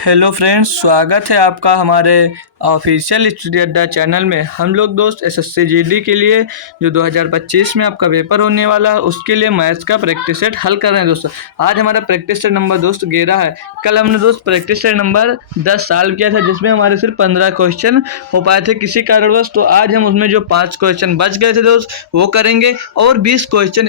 Hello friends, स्वागत है आपका हमारे ऑफिशियल स्टडी अड्डा चैनल में। हम लोग दोस्त एसएससी जीडी के लिए जो 2025 में आपका पेपर होने वाला है उसके लिए मैथ्स का प्रैक्टिस सेट हल कर रहे हैं दोस्तों। आज हमारा प्रैक्टिस सेट नंबर दोस्त 11 है। कल हमने दोस्त प्रैक्टिस सेट नंबर 10 सॉल्व किया था जिसमें हमारे सिर्फ 15 क्वेश्चन हो पाए थे किसी कारणवश। तो आज हम उसमें जो 5 क्वेश्चन बच गए थे दोस्त वो करेंगे और 20 क्वेश्चन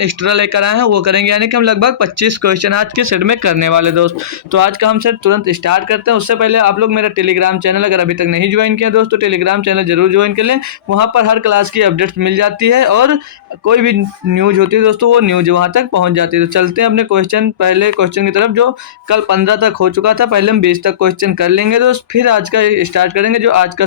एक्स्ट्रा लेकर आए हैं वो करेंगे, यानी कि हम लगभग 25 क्वेश्चन आज के सेट में करने वाले दोस्त। तो आज का हम सेट तुरंत स्टार्ट करते हैं। उससे पहले आप लोग मेरा टेलीग्राम चैनल अगर अभी तक नहीं ज्वाइन किया दोस्तों, टेलीग्राम चैनल जरूर ज्वाइन कर लें। वहाँ पर हर क्लास की अपडेट्स मिल जाती है और कोई भी न्यूज होती है दोस्तों वो न्यूज वहाँ तक पहुँच जाती है। तो चलते हैं अपने पहले क्वेश्चन की तरफ जो कल 15 तक हो चुका था। पहले हम 20 तक क्वेश्चन कर लेंगे दोस्त, फिर आज का स्टार्ट करेंगे जो आज का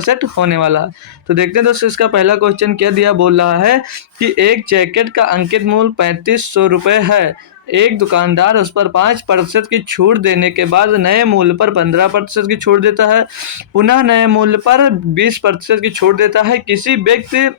सेट होने वाला है। तो देखते हैं दोस्तों इसका पहला क्वेश्चन क्या दिया। बोल रहा है कि एक जैकेट का अंकित मूल्य 3500 रुपये है। एक दुकानदार उस पर 5% की छूट देने के बाद नए मूल्य पर 15% की छूट देता है, पुनः नए मूल्य पर 20% की छूट देता है। किसी व्यक्ति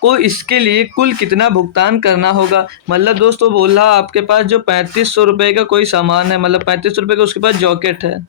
को इसके लिए कुल कितना भुगतान करना होगा। मतलब दोस्तों बोल रहा आपके पास जो 3500 रुपये का कोई सामान है, मतलब 3500 रुपये का उसके पास जैकेट है,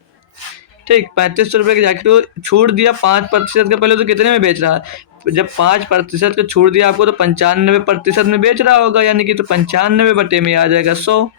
ठीक। 3500 रुपये की जैकेट को छूट दिया 5% का। पहले तो कितने में बेच रहा है, जब 5% का छूट दिया आपको तो 95% में बेच रहा होगा, यानी कि तो 95 बटे में आ जाएगा 100।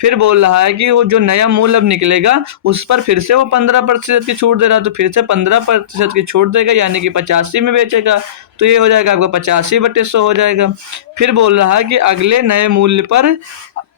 फिर बोल रहा है कि वो जो नया मूल्य अब निकलेगा उस पर फिर से वो 15% की छूट दे रहा है, तो फिर से 15% की छूट देगा यानी कि 85 में बेचेगा। तो ये हो जाएगा आपका 85/100 हो जाएगा। फिर बोल रहा है कि अगले नए मूल्य पर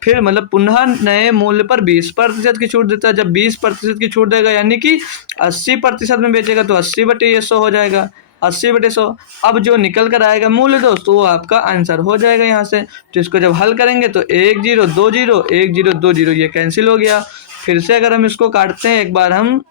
फिर मतलब पुनः नए मूल्य पर 20% की छूट देता है। जब 20% की छूट देगा यानी कि 80% में बेचेगा तो 80/100 हो जाएगा, 80/100। अब जो निकल कर आएगा मूल्य दोस्तों वो आपका आंसर हो जाएगा यहाँ से। तो इसको जब हल करेंगे तो 1 0 2 0 1 0 2 0 ये कैंसिल हो गया। फिर से अगर हम इसको काटते हैं एक बार हम,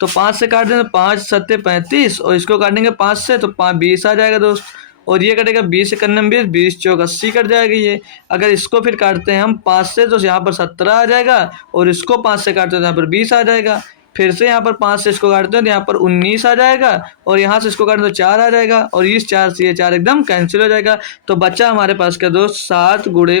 तो 5 से काट दें तो 5 7 35 और इसको काटेंगे 5 से तो 5 20 आ जाएगा दोस्त। और ये कटेगा 20 91 20 20 चौक 80 कट जाएगी ये। अगर इसको फिर काटते हैं हम 5 से तो यहाँ पर 17 आ जाएगा और इसको 5 से काटते हैं तो यहाँ पर 20 आ जाएगा। फिर से यहाँ पर 5 से इसको काटते हैं तो यहाँ पर 19 आ जाएगा और यहाँ से इसको काटते हैं तो 4 आ जाएगा और इस 4 से ये 4 एकदम कैंसिल हो जाएगा। तो बच्चा हमारे पास क्या दोस्त 7 गुणे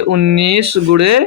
19 गुणे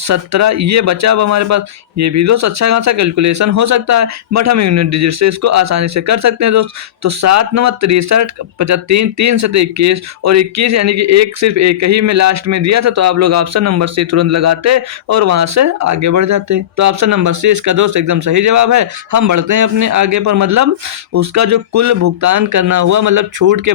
17 ये बचा। अब हमारे पास ये भी दोस्त अच्छा खासा कैलकुलेशन हो सकता है, बट हम यूनिट डिजिट से इसको आसानी से कर सकते हैं दोस्त। तो 7 9 63 75 3 7 21 और 21 यानी कि एक सिर्फ एक ही में लास्ट में दिया था, तो आप लोग ऑप्शन नंबर सी तुरंत लगाते और वहां से आगे बढ़ जाते। तो ऑप्शन नंबर सी इसका दोस्त एकदम सही जवाब है। हम बढ़ते हैं अपने आगे पर। मतलब उसका जो कुल भुगतान करना हुआ, मतलब छूट के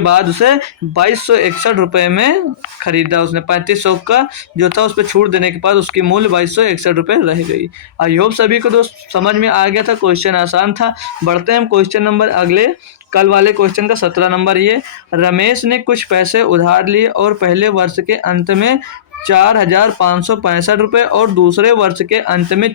बाद उसे 2261 रुपये में खरीदा उसने। 3500 का जो था उस पर छूट देने के बाद उसकी मूल्य 2261 रुपये रह गई। आई होप सभी को दोस्त समझ में आ गया था, क्वेश्चन आसान था। बढ़ते हैं हम क्वेश्चन नंबर अगले कल वाले क्वेश्चन का 17 नंबर। ये रमेश ने कुछ पैसे उधार लिए और पहले वर्ष के अंत में 4565 रुपये और दूसरे वर्ष के अंत में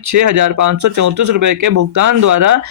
6534 रुपये के भुगतान द्वारा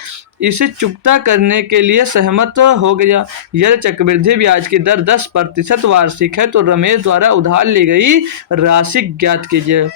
इसे चुकता करने के लिए सहमत हो गया। यदि चक्रवृद्धि ब्याज की दर 10% वार्षिक है तो रमेश द्वारा उधार ली गई राशि ज्ञात कीजिए।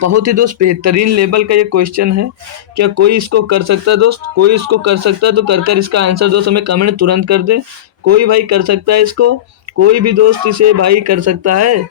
बहुत ही दोस्त बेहतरीन लेवल का ये क्वेश्चन है। क्या कोई इसको कर सकता है दोस्त? कोई इसको कर सकता है तो कर इसका आंसर दोस्त हमें कमेंट तुरंत कर दे। कोई भाई कर सकता है इसको? कोई भी दोस्त इसे भाई कर सकता है?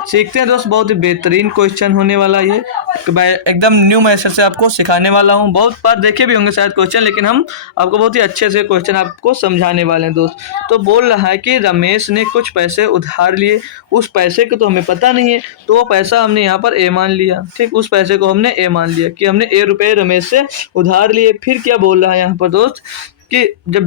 सीखते हैं दोस्त, बहुत ही बेहतरीन क्वेश्चन होने वाला ये। एकदम न्यू मेथड से आपको सिखाने वाला हूँ। बहुत बार देखे भी होंगे शायद क्वेश्चन, लेकिन हम आपको बहुत ही अच्छे से क्वेश्चन आपको समझाने वाले हैं दोस्त। तो बोल रहा है कि रमेश ने कुछ पैसे उधार लिए, उस पैसे को तो हमें पता नहीं है तो वो पैसा हमने यहाँ पर ए मान लिया, ठीक। उस पैसे को हमने ए मान लिया कि हमने ए रुपये रमेश से उधार लिए। फिर क्या बोल रहा है यहाँ पर दोस्त कि जब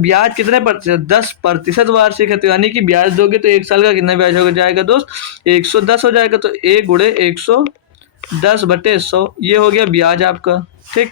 ब्याज कितने प्रतिशत 10% वार्षिक है, तो यानी कि ब्याज दोगे तो एक साल का कितना ब्याज हो जाएगा दोस्त 110 हो जाएगा। तो 1 गुणे 110/100 ये हो गया ब्याज आपका, ठीक।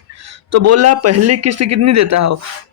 तो बोल रहा पहली किस्त कितनी देता है?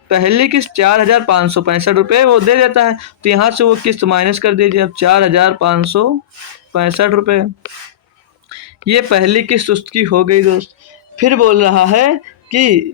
पहली किस्त 4565 रुपये वो दे देता है, तो यहाँ से वो किस्त माइनस कर दीजिए। अब 4565 रुपये ये पहली किस्त उसकी हो गई दोस्त। फिर बोल रहा है कि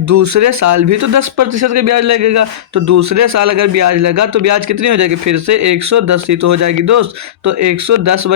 दूसरे साल भी तो 10% का ब्याज लगेगा, तो दूसरे साल अगर ब्याज लगा तो ब्याज कितनी हो जाएगी? फिर से 110 ही तो हो जाएगी दोस्त। तो 110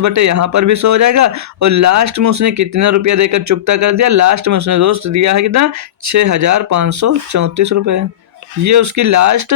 बटे यहाँ पर भी 100 हो जाएगा। और लास्ट में उसने कितना रुपया देकर चुकता कर दिया? लास्ट में उसने दोस्त दिया है कितना 6534 रुपये, ये उसकी लास्ट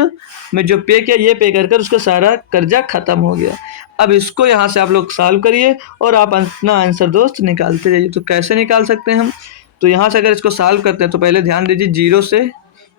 में जो पे किया ये पे कर कर उसका सारा कर्जा ख़त्म हो गया। अब इसको यहाँ से आप लोग सॉल्व करिए और आप अपना आंसर दोस्त निकालते जाइए। तो कैसे निकाल सकते हैं हम? तो यहाँ से अगर इसको सॉल्व करते हैं तो पहले ध्यान दीजिए, जीरो से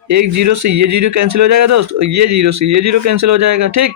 एक जीरो से ये जीरो कैंसिल हो जाएगा दोस्त, और ये जीरो से ये जीरो कैंसिल हो जाएगा। ठीक,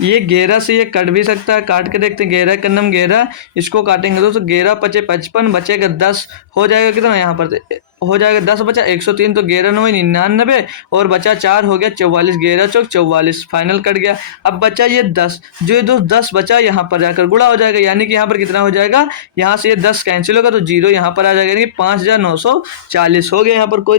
ये 11 से ये कट भी सकता है, काट के देखते हैं। 11 का नम 11, इसको काटेंगे दोस्तों, 11 पचे 55, बचेगा 10, हो जाएगा कितना यहाँ पर हो जाएगा 10 बचा 103, तो 11 9 99 और बचा 4 हो गया 44, 11 चौक 44, फाइनल कट गया। अब बचा ये 10, जो ये दोस्त 10 बचा यहाँ पर जाकर गुणा हो जाएगा, यानी कि यहाँ पर कितना हो जाएगा, यहाँ से ये 10 कैंसिल होगा तो जीरो यहाँ पर आ जाएगा, यानी कि 5940 हो गया। यहाँ पर कोई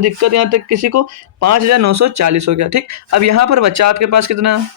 दिक्कत यहाँ तक किसी को, 5940 हो गया। ठीक, अब यहाँ पर बचा आपके पास कितना,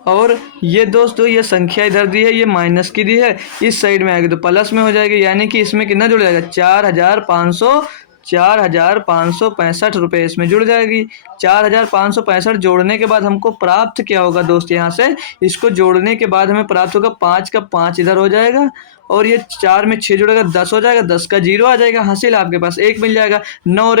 और ये दोस्तों ये संख्या इधर दी है, ये माइनस की दी है, इस साइड में आएगी तो प्लस में हो जाएगी, यानी कि इसमें कितना जुड़ जाएगा, 4,565 रुपये इसमें जुड़ जाएगी। 4,565 जोड़ने के बाद हमको प्राप्त क्या होगा दोस्त, यहाँ से इसको जोड़ने के बाद हमें प्राप्त होगा 5 का 5 इधर हो जाएगा, और ये 4 में 6 जुड़ेगा 10 हो जाएगा, 10 का जीरो आ जाएगा, हासिल आपके पास 1 मिल जाएगा। 9 और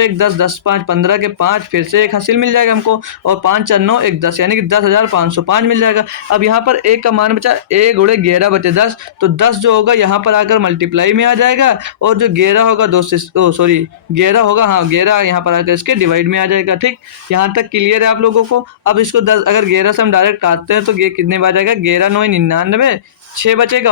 1 10, 10 5 15 के 5, फिर से एक हासिल मिल जाएगा हमको, और 5 4 9 1 10, यानी कि 10,505 मिल जाएगा। अब यहाँ पर एक का मान बचा, 1 गुणे 11 बचे 10, तो 10 जो होगा यहाँ पर आकर मल्टीप्लाई में आ जाएगा, और जो 11 होगा दोस्त, सॉरी 11 होगा, हाँ 11 यहाँ पर आकर इसके डिवाइड में आ जाएगा। ठीक, यहाँ तक क्लियर है आप लोगों को? अब इसको 10 अगर 11 से हम डायरेक्ट काटते हैं तो ये कितने बार जाएगा, 11 9 99, 6 बचेगा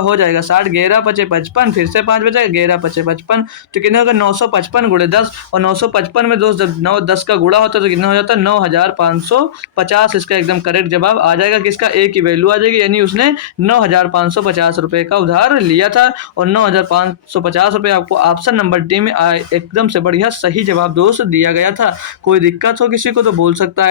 हो जाएगा 60, 11 पचे 55, फिर से 5 बचेगा, 11 पचे 55, तो कितने होगा 955 गुणे 10, और 955 में दोस्त जब 9 10 का गुणा होता है तो कितना हो जाता है 9,550। इसका एकदम करेक्ट जवाब आ जाएगा, किसका, ए की वैल्यू आ जाएगी, यानी उसने 9,550 रुपये का उधार लिया था, और 9,550 रुपये आपको ऑप्शन नंबर डी में एकदम से बढ़िया सही जवाब दोस्त दिया गया था। कोई दिक्कत हो किसी को तो बोल सकता है,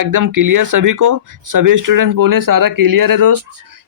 एकदम क्लियर सभी को, सभी स्टूडेंट्स बोले सारा क्लियर है दोस्त,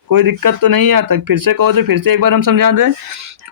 कोई दिक्कत तो नहीं आता? फिर से कहो तो फिर से एक बार हम समझा दें।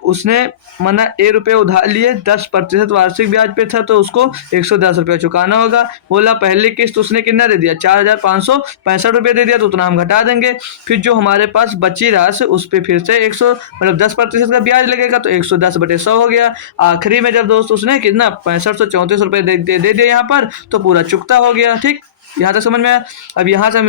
उसने मना ए रुपये उधार लिए, 10% वार्षिक ब्याज पे था, तो उसको 110 रुपये चुकाना होगा। बोला पहली किस्त उसने कितना दे दिया, 4,565 रुपये दे दिया, तो उतना हम घटा देंगे। फिर जो हमारे पास बची राशि उस पर फिर से 100 मतलब 10% का ब्याज लगेगा, तो 110/100 हो गया। आखिरी में जब दोस्त उसने कितना 6534 रुपये दे दिया यहाँ पर, तो पूरा चुकता हो गया। ठीक, यहाँ तक समझ में आया? अब यहाँ से हम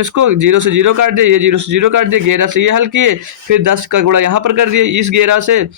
इसको 0 से 0 काट दिए, ये 0 से 0 काट दिए, 11 से ये हल किए, फिर 10 का गुणा यहाँ पर कर दिए, इस 11 से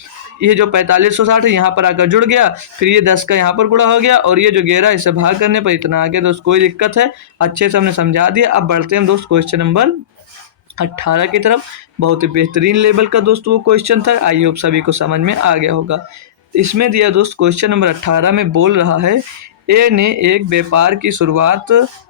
ये जो 4560 है यहाँ पर आकर जुड़ गया, फिर ये 10 का यहाँ पर गुणा हो गया, और ये जो 11 इसे भाग करने पर इतना आ गया। दोस्त कोई दिक्कत है, अच्छे से हमने समझा दिया। अब बढ़ते हैं दोस्त क्वेश्चन नंबर 18 की तरफ। बहुत ही बेहतरीन लेवल का दोस्त वो क्वेश्चन था, आई होप सभी को समझ में आ गया होगा। इसमें दिया दोस्त क्वेश्चन नंबर 18 में बोल रहा है, ए ने एक व्यापार की शुरुआत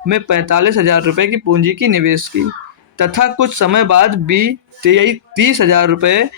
में 45,000 रुपये की पूंजी की निवेश की, तथा कुछ समय बाद बी 30,000 रुपये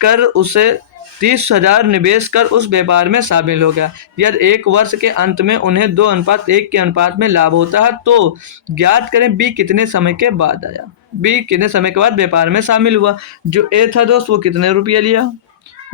कर उसे 30,000 निवेश कर उस व्यापार में शामिल हो गया। यदि एक वर्ष के अंत में उन्हें 2:1 के अनुपात में लाभ होता है, तो ज्ञात करें बी कितने समय के बाद आया, बी कितने समय के बाद व्यापार में शामिल हुआ। जो ए था दोस्त वो कितने रुपये लिया,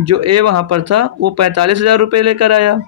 जो ए वहाँ पर था वो 45,000 रुपये लेकर आया,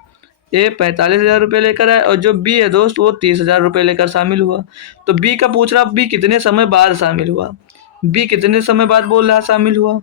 ए 45,000 रुपये लेकर आया, और जो बी है दोस्त वो 30,000 रुपये लेकर शामिल हुआ। तो बी का पूछ रहा, बी कितने समय बाद शामिल हुआ, बी कितने समय बाद बोल रहा शामिल हुआ,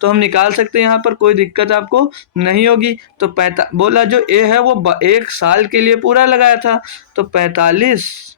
तो हम निकाल सकते हैं यहाँ पर, कोई दिक्कत आपको नहीं होगी। तो बोला जो ए है वो 1 साल के लिए पूरा लगाया था, तो 45,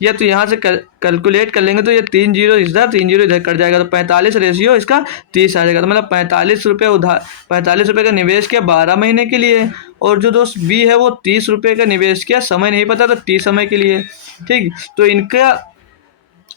या तो यहाँ से कैलकुलेट कर लेंगे तो ये 3 जीरो इधर 3 जीरो इधर कट जाएगा, तो 45 रेशियो इसका 30 आ जाएगा। तो मतलब 45 रुपये उधार 45 रुपये का निवेश किया 12 महीने के लिए, और जो दोस्त बी है वो 30 रुपये का निवेश किया, समय नहीं पता तो 30 समय के लिए। ठीक, तो इनका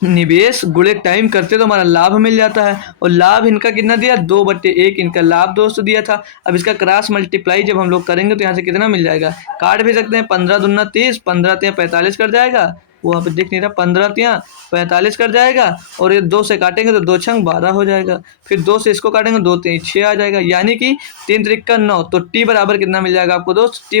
निवेश गुणे टाइम करते तो हमारा लाभ मिल जाता है, और लाभ इनका कितना दिया 2/1 इनका लाभ दोस्त दिया था। अब इसका क्रॉस मल्टीप्लाई जब हम लोग करेंगे तो यहाँ से कितना मिल जाएगा, काट भी सकते हैं, 15 दूना 30, 15 तिया 45 कर जाएगा, वहाँ पे दिख नहीं रहा, 15 तिया 45 कर जाएगा, और ये 2 से काटेंगे तो 2 छंग 12 हो जाएगा, फिर 2 से इसको काटेंगे 2 3 6 आ जाएगा, यानी कि 3 त्रिका 9, तो टी बराबर कितना मिल जाएगा आपको दोस्त, टी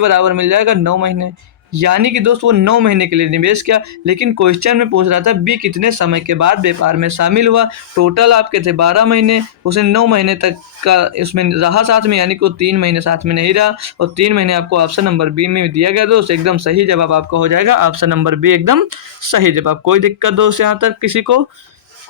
बराबर मिल जाएगा 9 महीने। यानी कि दोस्त वो 9 महीने के लिए निवेश किया, लेकिन क्वेश्चन में पूछ रहा था बी कितने समय के बाद व्यापार में शामिल हुआ। टोटल आपके थे 12 महीने, उसने 9 महीने तक का इसमें रहा साथ में, यानी कि वो 3 महीने साथ में नहीं रहा, और 3 महीने आपको ऑप्शन नंबर बी में दिया गया दोस्त। एकदम सही जवाब आपका हो जाएगा ऑप्शन नंबर बी, एकदम सही जवाब। कोई दिक्कत दोस्त यहाँ तक किसी को,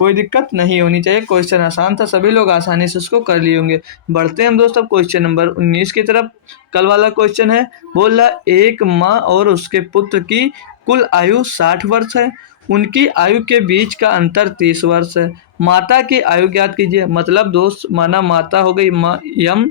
कोई दिक्कत नहीं होनी चाहिए। क्वेश्चन आसान था, सभी लोग आसानी से उसको कर लिए होंगे। बढ़ते हैं हम दोस्त अब क्वेश्चन नंबर 19 की तरफ। कल वाला क्वेश्चन है, बोल रहा एक माँ और उसके पुत्र की कुल आयु 60 वर्ष है। उनकी आयु के बीच का अंतर 30 वर्ष है। माता की आयु ज्ञात कीजिए। मतलब दोस्त माना माता हो गई यम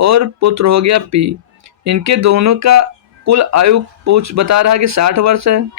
और पुत्र हो गया पी। इनके दोनों का कुल आयु बता रहा है कि 60 वर्ष है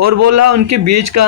और बोल रहा उनके बीच का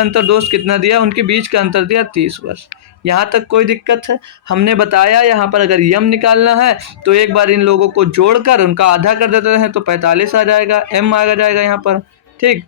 अंतर दोस्त कितना दिया, उनके बीच का अंतर दिया 30 वर्ष। यहाँ तक कोई दिक्कत है? हमने बताया यहाँ पर अगर यम निकालना है तो एक बार इन लोगों को जोड़कर उनका आधा कर देते हैं तो 45 आ जाएगा, एम आ जाएगा यहाँ पर। ठीक,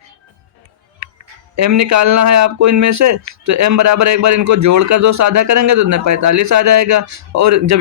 एम निकालना है आपको इनमें से, तो एम बराबर एक बार इनको जोड़कर दोस्त आधा करेंगे तो 45 आ जाएगा। और जब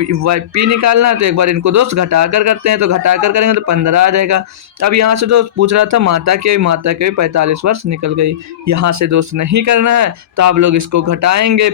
पी निकालना है तो एक बार इनको दोस्त घटाकर करते हैं तो घटाकर करेंगे तो 15 आ जाएगा। अब यहाँ से दोस्त पूछ रहा था माता की 45 वर्ष निकल गई। यहाँ से दोस्त नहीं करना है तो आप लोग इसको घटाएंगे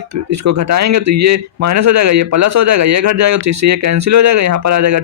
तो ये माइनस हो जाएगा, ये प्लस हो जाएगा, ये घट जाएगा तो इससे ये कैंसिल हो जाएगा। यहाँ पर आ जाएगा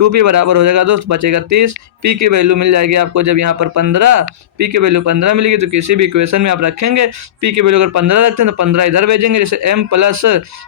2p बराबर हो जाएगा दोस्त, बचेगा 30। पी की वैल्यू मिल जाएगी आपको जब यहाँ पर 15, पी की वैल्यू 15 मिलेगी तो किसी भी इक्वेशन में आप रखेंगे पी की वैल्यू अगर 15 रखते हैं तो 15 इधर भेजेंगे। जैसे m प्लस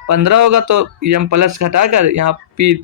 15 होगा तो m प्लस घटाकर यहाँ पी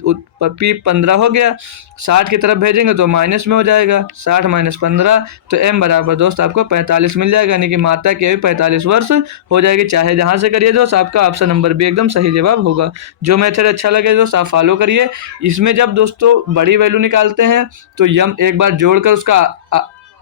15 हो गया, 60 की तरफ भेजेंगे तो माइनस में हो जाएगा, 60 माइनस 15 तो m बराबर दोस्त आपको 45 मिल जाएगा। यानी कि माता की आयु 45 वर्ष हो जाएगी। चाहे जहाँ से करिए दोस्त, आपका ऑप्शन नंबर बी एकदम सही जवाब होगा। जो मेथड अच्छा लगे दोस्त आप फॉलो करिए। इसमें जब दोस्तों बड़ी वैल्यू निकालते हैं तो यम एक बार जोड़कर उसका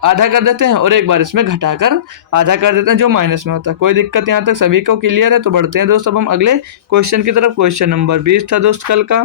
आधा कर देते हैं और एक बार इसमें घटाकर आधा कर देते हैं जो माइनस में होता है। कोई दिक्कत यहाँ तक सभी को क्लियर है? तो बढ़ते हैं दोस्त अब हम अगले क्वेश्चन की तरफ। क्वेश्चन नंबर 20 था दोस्त कल का।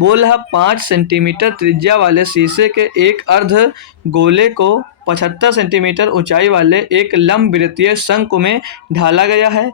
बोल रहा 5 सेंटीमीटर त्रिज्या वाले शीशे के एक अर्ध गोले को 75 सेंटीमीटर ऊंचाई वाले एक लंबवृत्तीय शंकु में ढाला गया है।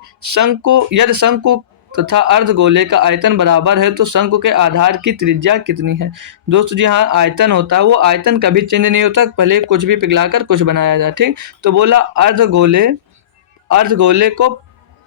यदि शंकु तथा अर्धगोले का आयतन बराबर है तो शंकु के आधार की त्रिज्या कितनी है? दोस्तों जी हाँ, आयतन होता है वो आयतन कभी चेंज नहीं होता, पहले कुछ भी पिघलाकर कुछ बनाया जाए। ठीक, तो बोला अर्धगोले को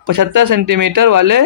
75 सेंटीमीटर वाले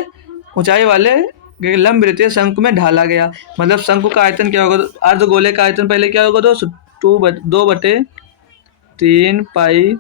ऊंचाई वाले लंबवृत्तीय शंकु में ढाला गया। मतलब शंकु का आयतन क्या होगा? अर्धगोले का आयतन पहले क्या होगा दोस्त? 2/3 पाई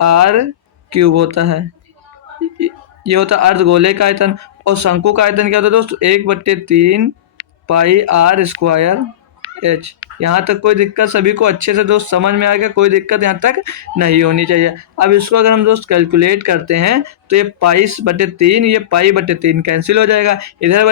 r क्यूब होता है, ये होता है अर्धगोले का आयतन। और शंकु का आयतन क्या होता है दोस्त? 1/3 पाई r स्क्वायर h। यहाँ तक कोई दिक्कत सभी को अच्छे से दोस्त समझ में आ गया? कोई दिक्कत यहाँ तक नहीं होनी चाहिए। अब इसको अगर हम दोस्त कैलकुलेट करते हैं तो ये पाई/3, ये पाई/3 कैंसिल हो जाएगा। इधर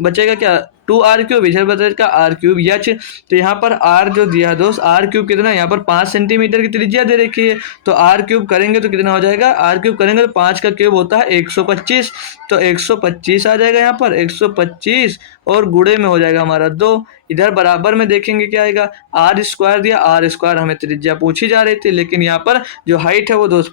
बचेगा क्या? 2r क्यूब, इधर बचेगा r क्यूब h। तो यहाँ पर r जो दिया दोस्त, r क्यूब कितना? यहाँ पर 5 सेंटीमीटर की त्रिज्या दे रखी है तो r क्यूब करेंगे तो कितना हो जाएगा? r क्यूब करेंगे तो 5 का क्यूब होता है 125, तो 125 आ जाएगा यहाँ पर 125 और गुणे में हो जाएगा हमारा 2। इधर बराबर में देखेंगे क्या आएगा? r स्क्वायर दिया, r स्क्वायर हमें त्रिज्या पूछी जा रही थी लेकिन यहाँ पर जो हाइट है वो दोस्त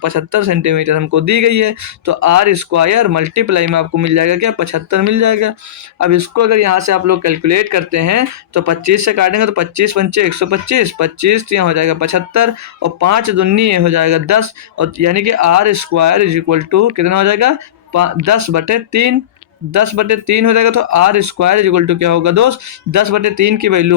75 सेंटीमीटर हमको दी गई है तो r स्क्वायर मल्टीप्लाई में आपको मिल जाएगा क्या? 75 मिल जाएगा। अब इसको अगर यहाँ से आप लोग कैलकुलेट करते हैं तो 25 से काटेंगे तो 25 पंचे 125, 25 तो यहाँ हो जाएगा 75 और 5 दूनी हो जाएगा 10, और यानी कि r square is equal to कितना हो जाएगा? 10/3 हो जाएगा। तो r square is equal to क्या होगा दोस्त? 10/3 की वैल्यू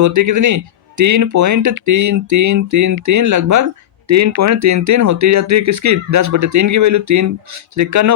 होती है कितनी? 3.3333, लगभग 3.33 होती जाती है किसकी? 10/3 की वैल्यू। 3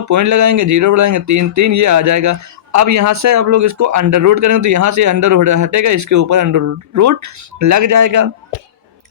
पॉइंट लगाएंगे, 0 बढ़ाएंगे, 3 ये आ जाएगा। अब यहाँ से आप लोग इसको अंडर रूट करेंगे तो यहाँ से अंडर रूट हटेगा, इसके ऊपर अंडर रूट लग जाएगा।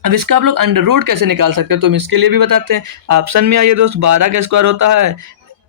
अब इसका आप लोग अंडर रूट कैसे निकाल सकते हैं तो हम इसके लिए भी बताते हैं। ऑप्शन में आइए दोस्त, 12 का स्क्वायर होता है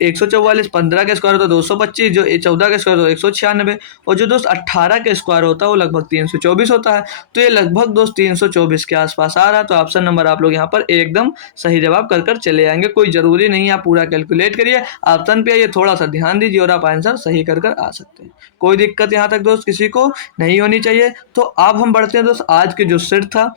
144, 15 का स्क्वायर होता है 225, जो 14 का स्क्वायर होता है 196 और जो दोस्त 18 का स्क्वायर होता है वो लगभग 324 होता है। तो ये लगभग दोस्त 324 के आसपास आ रहा है। तो ऑप्शन नंबर आप लोग यहाँ पर एकदम सही जवाब कर चले आएंगे। कोई ज़रूरी नहीं आप पूरा कैलकुलेट करिए, ऑप्शन पे आइए, थोड़ा सा ध्यान दीजिए और आप आंसर सही कर आ सकते हैं। कोई दिक्कत यहाँ तक दोस्त किसी को नहीं होनी चाहिए। तो अब हम बढ़ते हैं दोस्त आज के जो सेट था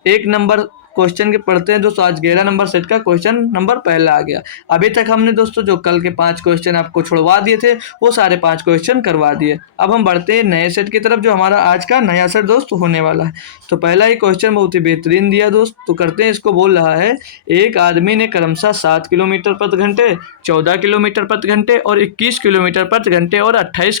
1 नंबर क्वेश्चन के पढ़ते हैं दोस्तों। आज 11 नंबर सेट का क्वेश्चन नंबर पहला आ गया। अभी तक हमने दोस्तों जो कल के 5 क्वेश्चन आपको छुड़वा दिए थे वो सारे 5 क्वेश्चन करवा दिए। अब हम बढ़ते हैं नए सेट की तरफ जो हमारा आज का नया सेट दोस्त होने वाला है। तो पहला ही क्वेश्चन बहुत ही बेहतरीन दिया दोस्त, तो करते हैं। इसको बोल रहा है एक आदमी ने क्रमशः 7 किलोमीटर प्रति घंटे, 14 किलोमीटर प्रति घंटे और 21 किलोमीटर प्रति घंटे और 28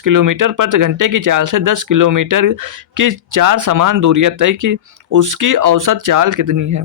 किलोमीटर प्रति घंटे की चाल से 10 किलोमीटर की 4 समान दूरियां तय की। उसकी औसत चाल कितनी है?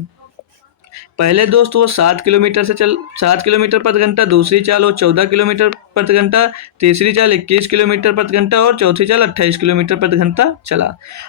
पहले दोस्त वो 7 किलोमीटर प्रति घंटा, दूसरी चाल वो 14 किलोमीटर प्रति घंटा, तीसरी चाल 21 किलोमीटर प्रति घंटा और चौथी चाल 28 किलोमीटर प्रति घंटा चला।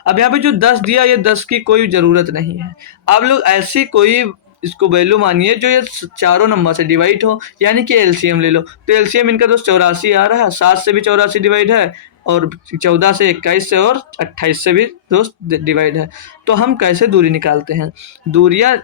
अब यहाँ पे जो 10 दिया, ये 10 की कोई ज़रूरत नहीं है। आप लोग ऐसी कोई इसको वैल्यू मानिए जो ये चारों नंबर से डिवाइड हो, यानी कि एलसीएम ले लो। तो एलसीएम इनका दोस्त 84 आ रहा है, 7 से भी 84 डिवाइड है और 14 से 21 से और 28 से भी दोस्त डिवाइड है। तो हम कैसे दूरी निकालते हैं? दूरियाँ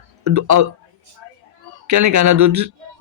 क्या निकालना,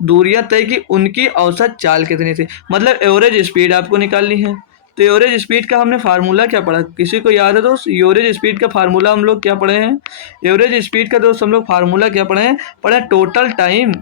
दूरियां तय की उनकी औसत चाल कितनी थी, मतलब एवरेज स्पीड आपको निकालनी है। तो एवरेज स्पीड का हमने फार्मूला क्या पढ़ा, किसी को याद है दोस्त? एवरेज स्पीड का फार्मूला हम लोग क्या पढ़े हैं? एवरेज स्पीड का दोस्त हम लोग फार्मूला क्या पढ़े टोटल टाइम,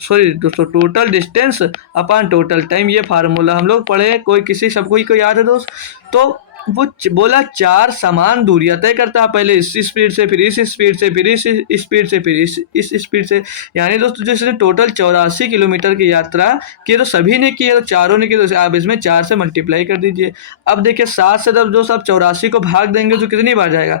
सॉरी दोस्तों, total distance upon total time, ये फार्मूला हम लोग पढ़े हैं। कोई किसी सब कोई को याद है दोस्त? तो वो बोला 4 समान दूरियां तय करता है, पहले इस स्पीड से, फिर इस स्पीड से, फिर इस स्पीड से, फिर इस स्पीड से। यानी दोस्तों जिसने टोटल 84 किलोमीटर की यात्रा की, तो सभी ने की है, तो चारों ने की, तो आप इसमें 4 से मल्टीप्लाई कर दीजिए। अब देखिए 7 से जब दोस्त आप 84 को भाग देंगे तो कितनी बार जाएगा?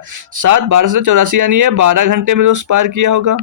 7 12 से 84 यानी ये 12 घंटे में दोस्त पार किया होगा,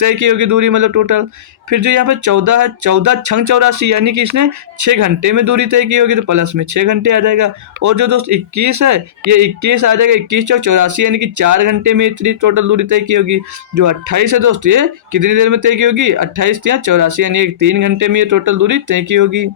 तय की होगी दूरी, मतलब टोटल। फिर जो यहाँ पे 14 है, 14 छंग 84 यानी कि इसने 6 घंटे में दूरी तय की होगी, तो प्लस में 6 घंटे आ जाएगा। और जो दोस्त 21 है, ये 21 आ जाएगा, 21 चौक 84 यानी कि 4 घंटे में इतनी टोटल दूरी तय की होगी। जो 28 है दोस्त, ये कितनी देर में तय की होगी? 28 या 84 यानी 3 घंटे में ये टोटल दूरी तय की होगी।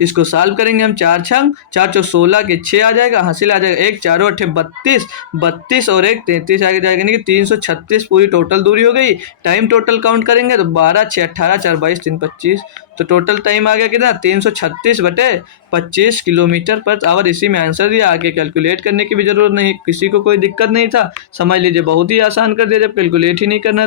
इसको सॉल्व करेंगे हम, 4 छंग 4 चौ 16 के 6 आ जाएगा, हासिल आ जाएगा 1 4 8 32, 32 और 1 33 आगे जाएगा, यानी कि 336 पूरी टोटल दूरी हो गई। टाइम टोटल काउंट करेंगे तो 12 6 18 4 22 3 25, तो टोटल टाइम आ गया कितना? 336 बटे 25 किलोमीटर पर आवर। इसी में आंसर दिया, आगे कैलकुलेट करने की भी जरूरत नहीं, किसी को कोई दिक्कत नहीं था, समझ लीजिए बहुत ही आसान कर दिया, जब कैलकुलेट ही नहीं करना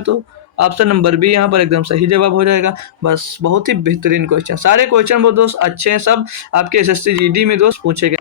तो ऑप्शन नंबर बी यहाँ पर एकदम सही जवाब हो जाएगा। बस बहुत ही बेहतरीन क्वेश्चन, सारे क्वेश्चन वो दोस्त अच्छे हैं, सब आपके एसएससी जीडी में दोस्त पूछे गए।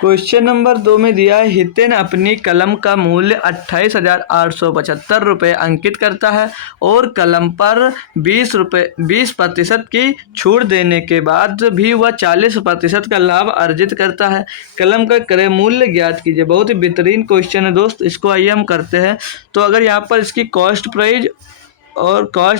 क्वेश्चन नंबर 2 में दिया है, हितेन अपनी कलम का मूल्य 28,875 रुपये अंकित करता है और कलम पर 20% की छूट देने के बाद भी वह 40% का लाभ अर्जित करता है। कलम का क्रय मूल्य ज्ञात कीजिए। बहुत ही बेहतरीन क्वेश्चन है दोस्त, इसको आइए हम करते हैं। तो अगर यहाँ पर इसकी कॉस्ट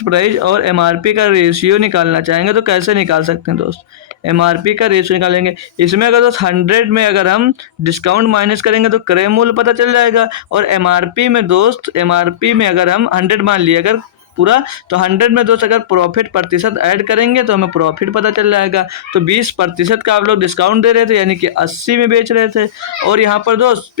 प्राइस और एमआरपी का रेशियो निकालना चाहेंगे तो कैसे निकाल सकते हैं दोस्त? एमआरपी का रेशियो निकालेंगे, इसमें अगर दोस्त 100 में अगर हम डिस्काउंट माइनस करेंगे तो क्रय मूल्य पता चल जाएगा। और एमआरपी में दोस्त, एमआरपी में अगर हम 100 मान लिए अगर पूरा, तो 100 में दोस्त अगर प्रॉफिट प्रतिशत ऐड करेंगे तो हमें प्रॉफिट पता चल जाएगा। तो 20% का आप लोग डिस्काउंट दे रहे थे, यानी कि 80 में बेच रहे थे, और यहाँ पर दोस्त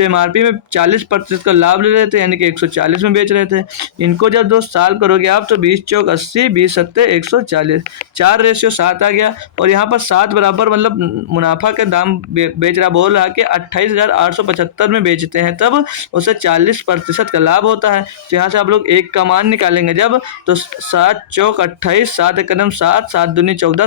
एमआरपी में 40% का लाभ ले रहे थे, यानी कि 140 में बेच रहे थे। इनको जब दोस्त सॉल्व करोगे आप तो 20 चौक 80, 20 सत्ते 140, 4 रेशियो 7 आ गया। और यहाँ पर 7 बराबर मतलब मुनाफा के दाम बेच रहा, बोल रहा कि 28,875 में बेचते हैं तब उसे 40% का लाभ होता है। तो यहाँ से आप लोग 1 का मान निकालेंगे जब, तो 7 चौक 28, 7 कदम 7, 7 दूनी 14,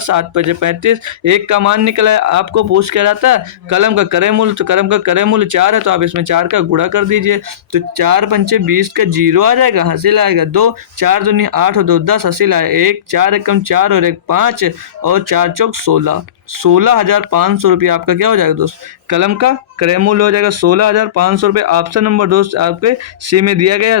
7 पचे 35, 1 का मान निकला है। आपको पूछ क्या जाता है कलम का क्रय मूल्य, तो कलम का क्रय मूल्य 4 है, तो आप इसमें 4 का गुणा कर दीजिए, तो 4 पंचे 20 का 0 आ जाएगा, हासिल आएगा 2, 4 दूनी 8 और 2 10, हासिल आए 1, 4 एकम 4 और 1 5, और 4 चौक 16, 16,500 रुपये आपका क्या हो जाएगा दोस्त? कलम का क्रय मूल्य हो जाएगा 16,500 रुपये। ऑप्शन नंबर दोस्त आपके सी में दिया गया,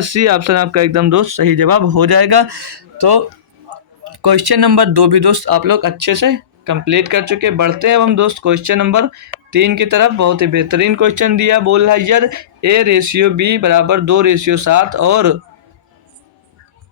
सी ऑप्शन आपका एकदम दोस्त सही जवाब हो जाएगा। तो क्वेश्चन नंबर 2 भी दोस्त आप लोग अच्छे से कंप्लीट कर चुके। बढ़ते हैं अब हम दोस्त क्वेश्चन नंबर 3 की तरफ। बहुत ही बेहतरीन क्वेश्चन दिया, बोल रहा है यदि A रेशियो B बराबर 2 रेशियो 7 और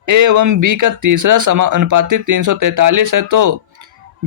A एवं B का तीसरा समानुपाती 343 है तो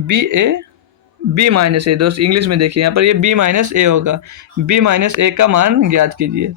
B माइनस ए, दोस्त इंग्लिश में देखिए यहाँ पर ये B माइनस ए होगा, B माइनस ए का मान ज्ञात कीजिए,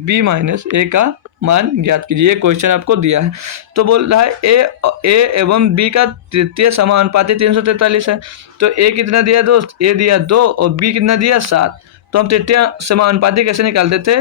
B माइनस ए का मान ज्ञात कीजिए। ये क्वेश्चन आपको दिया है। तो बोल रहा है ए एवं B का तृतीय समानुपाती 343 है, तो A कितना दिया दोस्त? A दिया 2 और B कितना दिया 7। तो हम तृतीय समानुपाती कैसे निकालते थे?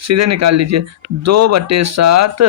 सीधे निकाल लीजिए, 2/7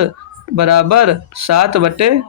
बराबर 7/7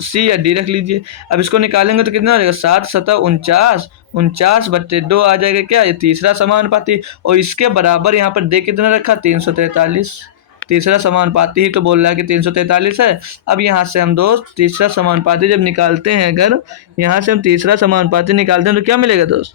सी या डी रख लीजिए। अब इसको निकालेंगे तो कितना हो जाएगा? 7 7 49, 49/2 आ जाएगा क्या? ये तीसरा समानुपाती। और इसके बराबर यहाँ पर दे कितना रखा? 343, तीसरा समानुपाती ही तो बोल रहा है कि 343 है। अब यहाँ से हम दोस्त तीसरा समानुपाती जब निकालते हैं, अगर यहाँ से हम तीसरा समानुपाती निकालते हैं तो क्या मिलेगा दोस्त?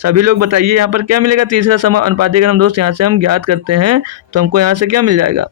सभी लोग बताइए यहाँ पर क्या मिलेगा? तीसरा समानुपाती अगर हम दोस्त यहाँ से हम ज्ञात करते हैं तो हमको यहाँ से क्या मिल जाएगा?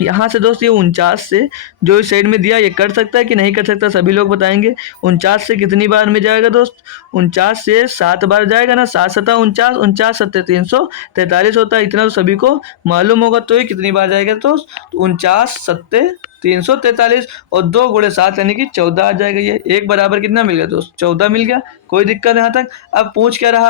यहाँ से दोस्त ये 49 से जो इस साइड में दिया ये कर सकता है कि नहीं कर सकता, सभी लोग बताएंगे। 49 से कितनी बार में जाएगा दोस्त? 49 से 7 बार जाएगा ना, 7 सत्ता 49, 49 सत्ते 343 होता है, इतना तो सभी को मालूम होगा। तो ये कितनी बार जाएगा दोस्त? 49 सत्ते 343 और 2 गुणे 7 यानी कि 14 आ जाएगा। ये एक बराबर कितना मिल गया दोस्त? 14 मिल गया। कोई दिक्कत यहाँ तक? अब पूछ क्या रहा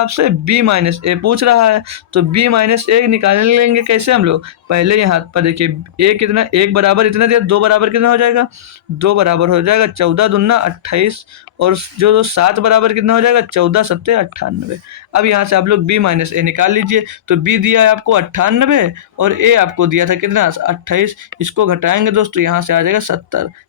आपसे? बी माइनस ए पूछ रहा है, तो बी माइनस ए निकाल लेंगे कैसे हम लोग? पहले यहाँ पर देखिए ए कितना, एक बराबर इतना दिया, 2 बराबर कितना हो जाएगा? 2 बराबर हो जाएगा 14 दूना 28 और जो 7 बराबर कितना हो जाएगा? 14 सत्ते 98। अब यहाँ से आप लोग बी माइनस ए निकाल लीजिए। तो बी दिया है आपको 98 और ए आपको दिया था कितना? 28। इसको घटाएंगे दोस्तों, यहाँ से आ जाएगा 70।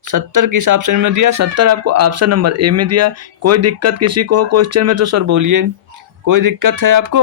70 के हिसाब से में दिया, 70 आपको ऑप्शन नंबर ए में दिया। कोई दिक्कत किसी को हो क्वेश्चन में तो सर बोलिए। कोई दिक्कत है आपको?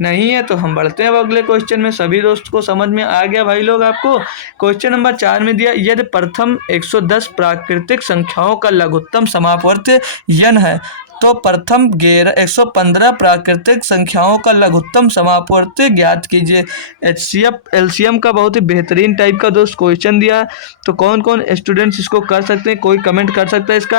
नहीं है तो हम बढ़ते हैं अब अगले क्वेश्चन में। सभी दोस्त को समझ में आ गया भाई लोग आपको? क्वेश्चन नंबर 4 में दिया, यदि प्रथम 110 प्राकृतिक संख्याओं का लघुत्तम समापवर्त यन है तो प्रथम 115 प्राकृतिक संख्याओं का लघुत्तम समापवर्त ज्ञात कीजिए। HCF LCM का बहुत ही बेहतरीन टाइप का दोस्त क्वेश्चन दिया। तो कौन कौन स्टूडेंट्स इसको कर सकते हैं? कोई कमेंट कर सकता है इसका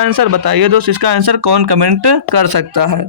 आंसर? बताइए दोस्त, इसका आंसर कौन कमेंट कर सकता है?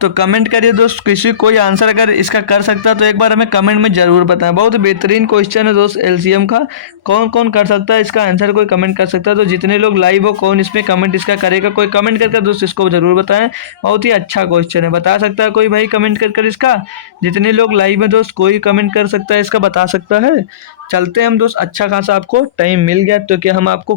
तो कमेंट करिए दोस्त, किसी कोई आंसर अगर इसका कर सकता है तो एक बार हमें कमेंट में ज़रूर बताएं। बहुत बेहतरीन क्वेश्चन है दोस्त LCM का। कौन कौन कर सकता है इसका आंसर? कोई कमेंट कर सकता है? तो जितने लोग लाइव हो कौन इसमें कमेंट इसका करेगा? कोई कमेंट करके दोस्त इसको ज़रूर बताएं। बहुत ही अच्छा क्वेश्चन है। बता सकता है कोई भाई कमेंट कर इसका? जितने लोग लाइव में दोस्त कोई कमेंट कर सकता है इसका, बता सकता है? चलते हैं हम दोस्त, अच्छा खासा आपको टाइम मिल गया तो क्या हम आपको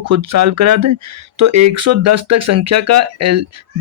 खुद सॉल्व करा दें? तो 110 तक संख्या का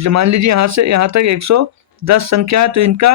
मान लीजिए यहाँ से यहाँ तक 110 संख्या है तो इनका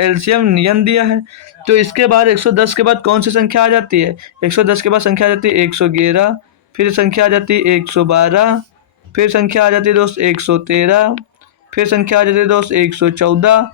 एलसीएम नियम दिया है। तो इसके बाद 110 के बाद कौन सी संख्या आ जाती है? 110 के बाद संख्या आ जाती है 111, फिर संख्या आ जाती है 112, फिर संख्या आ जाती है दोस्त 113, फिर संख्या आ जाती है दोस्त 114,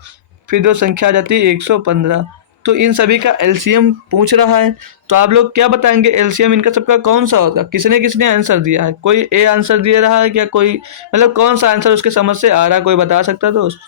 फिर दोस्त संख्या आ जाती है 115। तो इन सभी का एलसीएम पूछ रहा है। तो आप लोग क्या बताएंगे एलसीएम इनका सबका कौन सा होगा? किसने किसने आंसर दिया है? कोई ए आंसर दे रहा है क्या? कोई मतलब कौन सा आंसर उसके समझ से आ रहा है? कोई बता सकता है दोस्त?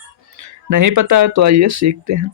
नहीं पता है तो आइए सीखते हैं।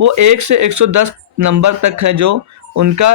वो 1 से 110 नंबर तक है जो उनका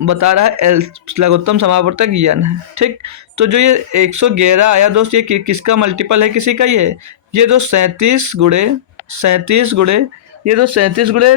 बता रहा है लघुत्तम समापवर्तक यन है। ठीक, तो जो ये 111 आया दोस्त ये किसका मल्टीपल है? किसी का ये दोस्त 37 गुणे ये दोस्त 37 गुणे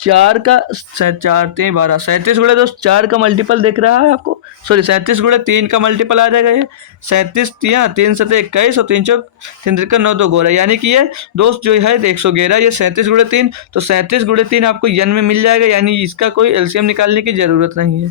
4 का 4 3 12 37 गुणे दोस्त 4 का मल्टीपल दिख रहा है आपको? सॉरी 37 गुणे 3 का मल्टीपल आ जाएगा। ये 37 3 7 21 और 3 चौक 3 त्रिक 9 2 गोरा, यानी कि ये दोस्त जो है 111 ये 37 गुणे 3, तो 37 गुणे 3 आपको यन में मिल जाएगा, यानी इसका कोई एलसीएम निकालने की ज़रूरत नहीं है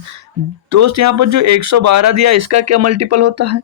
दोस्त। यहाँ पर जो 112 दिया इसका क्या मल्टीपल होता है?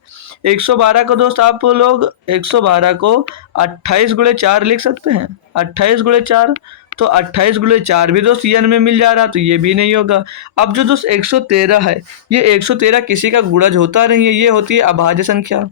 112 को दोस्त आप लोग 112 को 28 गुणे 4 लिख सकते हैं। 28 गुणे 4, तो 28 गुणे 4 भी दोस्त यन में मिल जा रहा, तो ये भी नहीं होगा। अब जो दोस्त 113 है ये 113 किसी का गुणज होता नहीं है, ये होती है अभाज्य संख्या।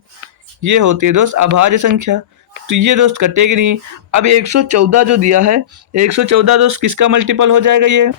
ये होती है दोस्त अभाज्य संख्या, तो ये दोस्त कटेगी नहीं। अब 114 जो दिया है 114 दोस्त किसका मल्टीपल हो जाएगा? ये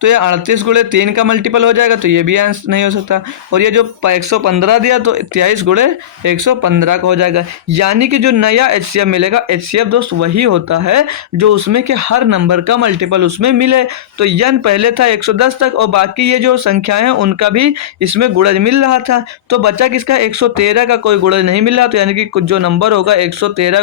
तो ये 38 गुणे 3 का मल्टीपल हो जाएगा, तो ये भी आंसर नहीं हो सकता। और ये जो 115 दिया तो 23 गुणे 115 का हो जाएगा, यानी कि जो नया एचसीएफ मिलेगा, एचसीएफ दोस्त वही होता है जो उसमें के हर नंबर का मल्टीपल उसमें मिले। तो यन पहले था 110 तक और बाकी ये जो संख्याएं हैं उनका भी इसमें गुणज मिल रहा था, तो बचा किसका? 113 का कोई गुणज नहीं मिल रहा, तो यानी कि जो नंबर होगा 113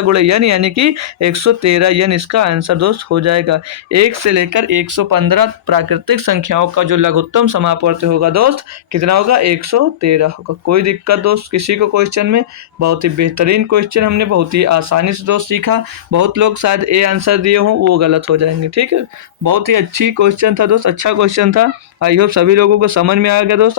गुणे यन, यानी कि 113 यन इसका आंसर दोस्त हो जाएगा। 1 से लेकर 115 प्राकृतिक संख्याओं का जो लघुत्तम समापवर्त होगा दोस्त कितना होगा? 113 होगा। कोई दिक्कत दोस्त किसी को क्वेश्चन में? बहुत ही बेहतरीन क्वेश्चन, हमने बहुत ही आसानी से दोस्त सीखा। बहुत लोग शायद ए आंसर दिए हों वो गलत हो जाएंगे। ठीक है, बहुत ही अच्छी क्वेश्चन था दोस्त, अच्छा क्वेश्चन था। आई होप सभी लोगों को समझ में आ गया दोस्त।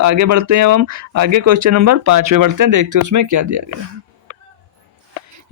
आगे बढ़ते हैं, अब हम आगे क्वेश्चन नंबर 5 पे बढ़ते हैं, देखते हैं उसमें क्या दिया गया है।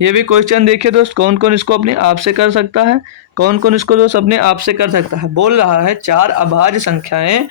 ये भी क्वेश्चन देखिए दोस्त, कौन कौन इसको अपने आप से कर सकता है? कौन कौन इसको दोस्त अपने आप से कर सकता है? बोल रहा है 4 अभाज्य संख्याएं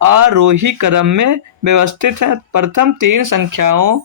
आरोही क्रम में व्यवस्थित हैं। प्रथम 3 संख्याओं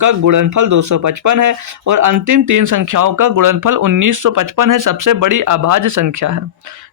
का गुणनफल 255 है और अंतिम 3 संख्याओं का गुणनफल 1955 है। सबसे बड़ी अभाज्य संख्या है।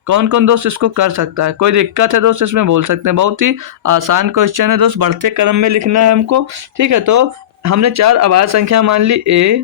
कौन कौन दोस्त इसको कर सकता है? कोई दिक्कत है दोस्त इसमें बोल सकते हैं। बहुत ही आसान क्वेश्चन है दोस्त, बढ़ते क्रम में लिखना है हमको। ठीक है, तो हमने 4 अभाज्य संख्या मान ली A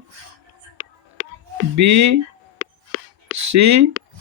B C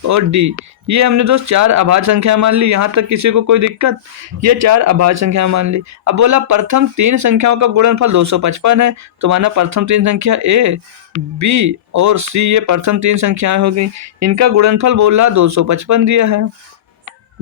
और डी। ये हमने दोस्त 4 अभाज्य संख्या मान ली। यहाँ तक किसी को कोई दिक्कत? ये 4 अभाज्य संख्या मान ली। अब बोला प्रथम 3 संख्याओं का गुणनफल 255 है, तो माना प्रथम 3 संख्या ए, बी और सी, ये प्रथम 3 संख्याएं हो गई। इनका गुणनफल बोल रहा 255 दिया है,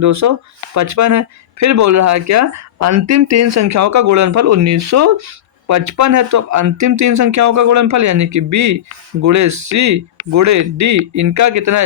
255 है। फिर बोल रहा है क्या? अंतिम 3 संख्याओं का गुणनफल 1955 है। तो अब अंतिम 3 संख्याओं का गुणनफल यानी कि बी गुणे सी गुणे डी, इनका कितना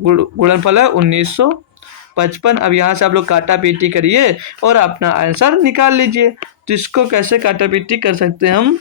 गुणनफल है? 1955। अब यहाँ से आप लोग काटा पीटी करिए और अपना आंसर निकाल लीजिए। तो इसको कैसे काटा पीटी कर सकते हैं हम?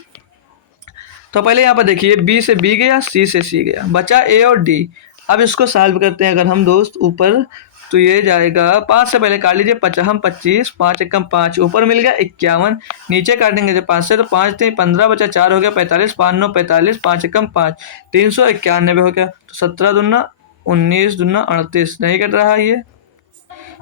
तो पहले यहाँ पर देखिए, बी से बी गया, सी से सी गया, बचा ए और डी। अब इसको सॉल्व करते हैं अगर हम दोस्त ऊपर, तो ये जाएगा 5 से पहले काट लीजिए, 25, 5 एकम 5, ऊपर मिल गया 51, नीचे काटेंगे जब 5 से तो 5 थे 15, बचा 4 हो गया 45, 5 9 45, 5 एकम 5, 391 हो गया। तो 17 दूना 19 दूना 38, नहीं कट रहा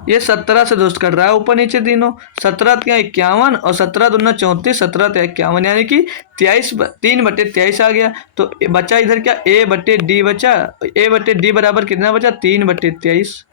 ये 17 से दोस्त कट रहा है ऊपर नीचे तीनों। 17 क्या 51 और 17 दूना 34, 17 तो 51, यानी कि 23 3/23 आ गया। तो बचा इधर क्या? ए बटे डी बचा। ए बटे डी बराबर कितना बचा? 3/23।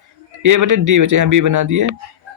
ए बटे डी बचा, यहाँ बी बना दिए,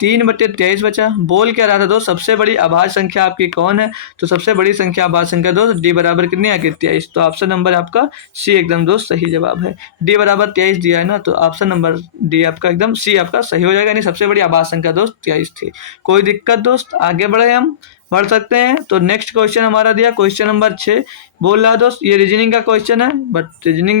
3/23 बचा। बोल क्या रहा था दोस्त? सबसे बड़ी अभाज्य संख्या आपकी कौन है? तो सबसे बड़ी संख्या अभाज्य संख्या दोस्त डी बराबर कितनी है? 23। तो ऑप्शन नंबर आपका सी एकदम दोस्त सही जवाब है। डी बराबर 23 दिया है ना, तो ऑप्शन नंबर डी आपका एकदम सी आपका सही हो जाएगा। यानी सबसे बड़ी अभाज्य संख्या दोस्त 23 थी। कोई दिक्कत दोस्त? आगे बढ़े, हम बढ़ सकते हैं। तो नेक्स्ट क्वेश्चन हमारा दिया क्वेश्चन नंबर 6। बोल रहा दोस्त ये रीजनिंग का क्वेश्चन है, बट रीजनिंग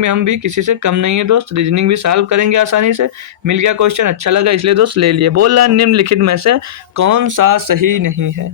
में हम भी किसी से कम नहीं है दोस्त, रीजनिंग भी सॉल्व करेंगे आसानी से। मिल गया क्वेश्चन, अच्छा लगा इसलिए दोस्त ले लिए। बोल रहा निम्नलिखित में से कौन सा सही नहीं है?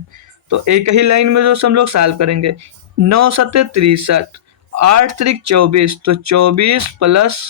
तो एक ही लाइन में दोस्त हम लोग सॉल्व करेंगे। 9 सत्ते 63, 8 त्रिक 24, तो 24 प्लस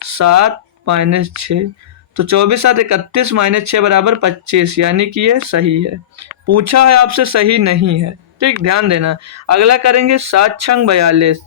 7 माइनस 6, तो 24 7 31 माइनस 6 बराबर 25, यानी कि ये सही है। पूछा है आपसे सही नहीं है, ठीक ध्यान देना। अगला करेंगे 7 छंग 42,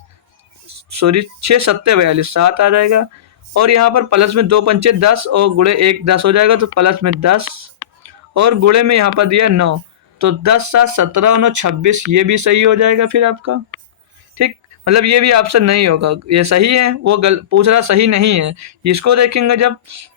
सॉरी 6 सत्ते 42, 7 आ जाएगा। और यहाँ पर प्लस में 2 पंचे 10 और गुणे 1 10 हो जाएगा, तो प्लस में 10 और गुणे में यहाँ पर दिया 9, तो 10 7 17 और 9 26, ये भी सही हो जाएगा फिर आपका। ठीक, मतलब ये भी ऑप्शन नहीं होगा, ये सही है, वो पूछ रहा सही नहीं है। इसको देखेंगे जब,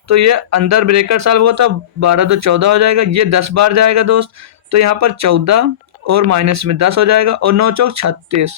तो ये अंदर ब्रेकर सॉल्व हुआ था, 12 2 14 हो जाएगा, ये 10 बार जाएगा दोस्त, तो यहाँ पर 14 और माइनस में 10 हो जाएगा, और 9 चौक 36,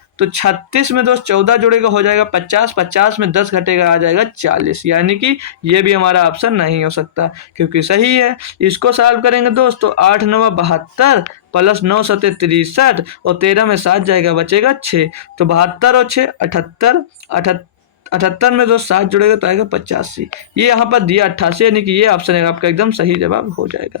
तो 36 में दोस्त 14 जुड़ेगा हो जाएगा 50, 50 में 10 घटेगा आ जाएगा 40, यानी कि ये भी हमारा ऑप्शन नहीं हो सकता क्योंकि सही है। इसको सॉल्व करेंगे दोस्त, तो 8 9 72 प्लस 9 7 63 और 13 में 7 जाएगा बचेगा 6, तो 72 और 6 78, 78 में दोस्त 7 जुड़ेगा तो आएगा 85। ये यहाँ पर दिया 88, यानी कि ये ऑप्शन है आपका एकदम सही जवाब हो जाएगा।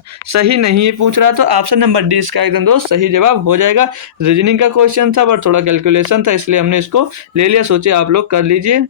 सही नहीं पूछ रहा तो ऑप्शन नंबर डी इसका एकदम दोस्त सही जवाब हो जाएगा। रीजनिंग का क्वेश्चन था पर थोड़ा कैलकुलेशन था, इसलिए हमने इसको ले लिया, सोचे आप लोग कर लीजिए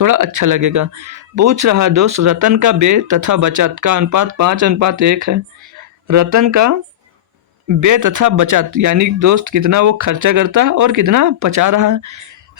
थोड़ा अच्छा लगेगा। पूछ रहा दोस्त रतन का व्यय तथा बचत का अनुपात 5:1 है। रतन का व्यय तथा बचत यानी दोस्त कितना वो खर्चा करता है और कितना बचा रहा है।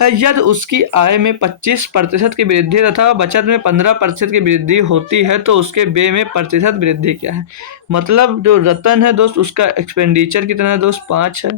यदि उसकी आय में 25% की वृद्धि तथा बचत में 15% की वृद्धि होती है तो उसके व्यय में प्रतिशत वृद्धि क्या है? मतलब जो रतन है दोस्त उसका एक्सपेंडिचर कितना है दोस्त? 5 है,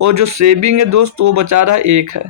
और जो सेविंग है दोस्त वो बचा रहा है 1 है।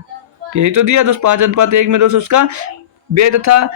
यही तो दिया दोस्त 5:1 में दोस्त उसका व्यय तथा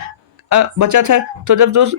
बचत है। तो जब दोस्त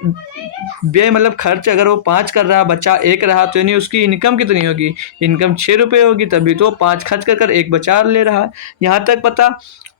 व्यय मतलब खर्च अगर वो 5 कर रहा बचा 1 रहा, तो यानी उसकी इनकम कितनी होगी? इनकम 6 रुपये होगी, तभी तो 5 खर्च कर 1 बचा ले रहा है। यहाँ तक पता।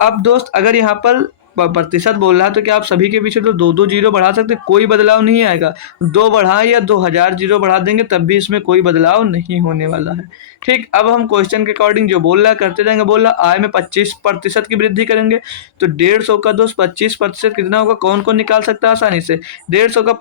अब दोस्त अगर यहाँ पर प्रतिशत बोल रहा है तो क्या आप सभी के पीछे तो 2-2 जीरो बढ़ा सकते, कोई बदलाव नहीं आएगा। 2 बढ़ाएं या 2000 जीरो बढ़ा देंगे तब भी इसमें कोई बदलाव नहीं होने वाला है। ठीक, अब हम क्वेश्चन के अकॉर्डिंग जो बोल रहा है करते जाएंगे। बोल रहा आय में 25% की वृद्धि करेंगे, तो 150 का दोस्त 25% कितना होगा? कौन कौन निकाल सकता है आसानी से? 150 का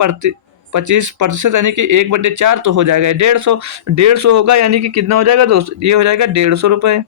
25% यानी कि 1/4 तो हो जाएगा 150 होगा, यानी कि कितना हो जाएगा दोस्त? ये हो जाएगा 150 रुपये।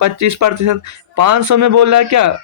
25% 500 में बोल रहा है क्या?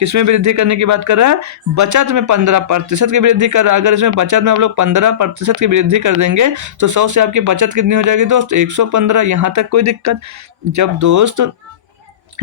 किसमें वृद्धि करने की बात कर रहा है? बचत में 15% की वृद्धि कर रहा है। अगर इसमें बचत में आप लोग 15% की वृद्धि कर देंगे तो 100 से आपकी बचत कितनी हो जाएगी दोस्त? 115। यहाँ तक कोई दिक्कत? जब दोस्त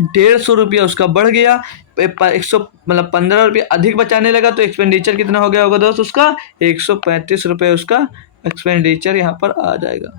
150 रुपया उसका बढ़ गया, 100 मतलब 15 रुपये अधिक बचाने लगा, तो एक्सपेंडिचर कितना हो गया होगा दोस्त उसका? 135 रुपये उसका एक्सपेंडिचर यहाँ पर आ जाएगा।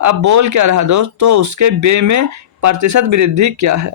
अब बोल क्या रहा दोस्त? तो उसके व्यय में प्रतिशत वृद्धि क्या है?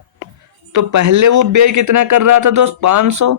तो पहले वो व्यय कितना कर रहा था दोस्त? 500।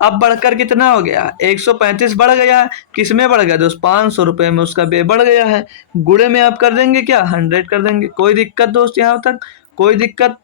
अब बढ़कर कितना हो गया, 135 बढ़ गया है। किस में बढ़ गया दोस्त, 500 रुपये में उसका व्यय बढ़ गया है। गुणे में आप कर देंगे क्या, 100 कर देंगे। कोई दिक्कत दोस्त यहाँ तक, कोई दिक्कत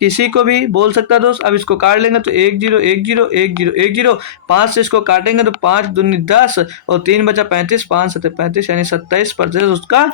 किसी को भी बोल सकता है दोस्त। अब इसको काट लेंगे तो 10 10 10 5 से इसको काटेंगे तो 5 दूनी 10 और 3 बचा 35, 5 7 35 यानी 27% उसका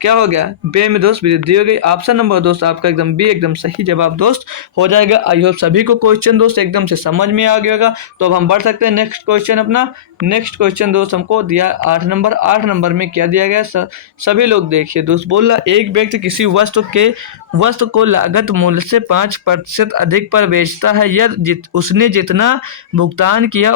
क्या हो गया, व्यय में दोस्त वृद्धि हो गई। ऑप्शन नंबर दोस्त आपका एकदम बी एकदम सही जवाब दोस्त हो जाएगा। आई होप सभी को क्वेश्चन दोस्त एकदम से समझ में आ गया होगा। तो अब हम बढ़ सकते हैं नेक्स्ट क्वेश्चन अपना। नेक्स्ट क्वेश्चन दोस्त हमको दिया 8 नंबर। 8 नंबर में क्या दिया गया, सभी लोग देखिए दोस्त। बोल रहा एक व्यक्ति किसी वस्तु को लागत मूल्य से 5% अधिक पर बेचता है, यदि उसने जितना भुगतान किया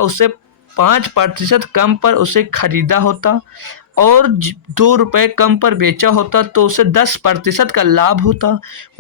उससे 5% कम पर उसे खरीदा होता और 2 रुपये कम पर बेचा होता तो उसे 10% का लाभ होता।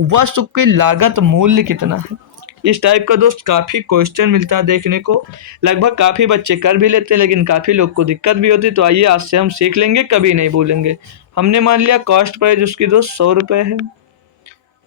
वस्तु की लागत मूल्य कितना है। इस टाइप का दोस्त काफ़ी क्वेश्चन मिलता है देखने को। लगभग काफ़ी बच्चे कर भी लेते हैं लेकिन काफ़ी लोग को दिक्कत भी होती है। तो आइए आज से हम सीख लेंगे, कभी नहीं भूलेंगे। हमने मान लिया कॉस्ट प्राइस उसकी दोस्त 100 रुपये है।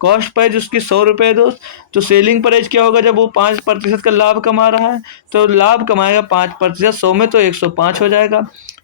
कॉस्ट प्राइस उसकी 100 रुपये दोस्त। तो सेलिंग प्राइस क्या होगा, जब वो 5% का लाभ कमा रहा है तो लाभ कमाएगा 5%, 100 में तो 105 हो जाएगा।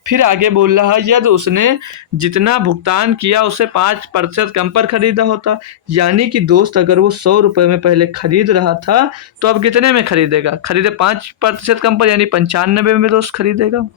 फिर आगे बोल रहा है यदि उसने जितना भुगतान किया उसे 5% कम पर खरीदा होता। यानी कि दोस्त अगर वो 100 रुपये में पहले खरीद रहा था तो अब कितने में खरीदेगा, खरीदे 5% कम पर यानी 95 में दोस्त खरीदेगा।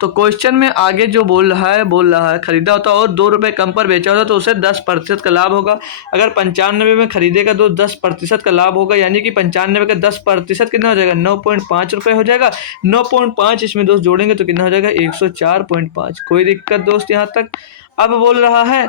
तो क्वेश्चन में आगे जो बोल रहा है खरीदा होता और 2 रुपये कम पर बेचा होता तो उसे 10% का लाभ होगा। अगर 95 में खरीदेगा तो 10% का लाभ होगा, यानी कि 95 का 10% कितना हो जाएगा, 9.5 रुपये हो जाएगा। 9.5 इसमें दोस्त जोड़ेंगे तो कितना हो जाएगा, 104.5। कोई दिक्कत दोस्त यहाँ तक। अब बोल रहा है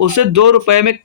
उसे 2 रुपये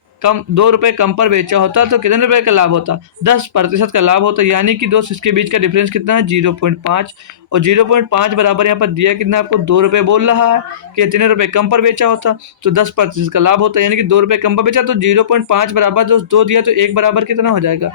कम पर बेचा होता तो कितने रुपए का लाभ होता, 10% का लाभ होता। यानी कि दोस्त इसके बीच का डिफरेंस कितना है, 0.5। और 0.5 बराबर यहाँ पर दिया कितना आपको, 2 रुपये बोल रहा है कि इतने रुपए कम पर बेचा होता तो 10% का लाभ होता। यानी कि 2 रुपये कम पर बेचा तो 0.5 बराबर दोस्त 2 दिया तो 1 बराबर कितना हो जाएगा,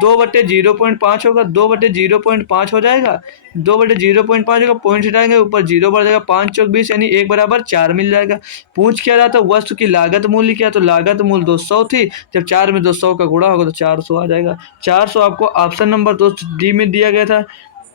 2/0.5 होगा। 2/0.5 हो जाएगा, 2/0.5 होगा। पॉइंट हटाएंगे ऊपर 0 बढ़ जाएगा, 5 चौक 20 यानी 1 बराबर 4 मिल जाएगा। पूछ क्या रहा था, वस्तु की लागत मूल्य क्या, तो लागत मूल्य 200 थी। जब 4 में 200 का गुणा होगा तो 400 आ जाएगा। 400 आपको ऑप्शन नंबर दोस्त डी में दिया गया था।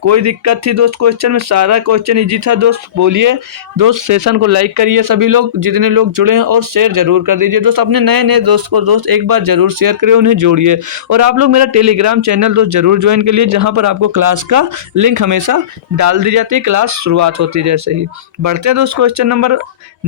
कोई दिक्कत थी दोस्त क्वेश्चन में, सारा क्वेश्चन इजी था दोस्त। बोलिए दोस्त, सेशन को लाइक करिए सभी लोग, जितने लोग जुड़े हैं, और शेयर जरूर कर दीजिए दोस्त। अपने नए नए दोस्त को दोस्त एक बार जरूर शेयर करिए, उन्हें जोड़िए। और आप लोग मेरा टेलीग्राम चैनल दोस्त जरूर ज्वाइन करिए, जहां पर आपको क्लास का लिंक हमेशा डाल दी जाती है क्लास शुरुआत होती है जैसे ही। बढ़ते हैं दोस्त क्वेश्चन नंबर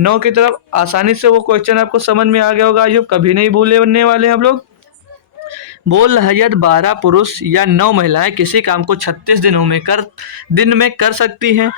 9 की तरफ। आसानी से वो क्वेश्चन आपको समझ में आ गया होगा, जो कभी नहीं भूलने वाले हम लोग। बोल रहा है यदि 12 पुरुष या 9 महिलाएं किसी काम को 36 दिन में कर सकती हैं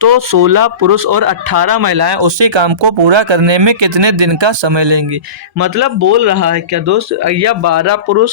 तो 16 पुरुष और 18 महिलाएं उसी काम को पूरा करने में कितने दिन का समय लेंगी। मतलब बोल रहा है क्या दोस्त, या 12 पुरुष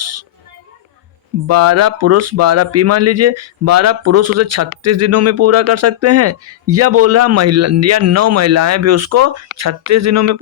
12 पी मान लीजिए, 12 पुरुष उसे 36 दिनों में पूरा कर सकते हैं, या बोल रहा महिला या 9 महिलाएं भी उसको 36 दिनों में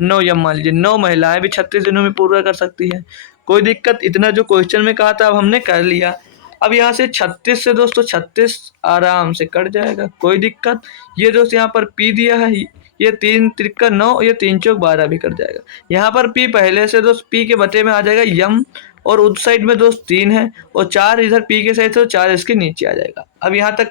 9 या मान लीजिए 9 महिलाएं भी 36 दिनों में पूरा कर सकती है। कोई दिक्कत, इतना जो क्वेश्चन में कहा था अब हमने कर लिया। अब यहाँ से 36 से दोस्तों 36 आराम से कट जाएगा, कोई दिक्कत। ये दोस्त यहाँ पर पी दिया है, ये 3 त्रिका 9, ये 3 चौक 12 भी कट जाएगा। यहाँ पर पी पहले से दोस्त पी के बटे में आ जाएगा यम, और उस साइड में दोस्त 3 है और 4 इधर पी के साइड से, 4 इसके नीचे आ जाएगा। अब यहाँ तक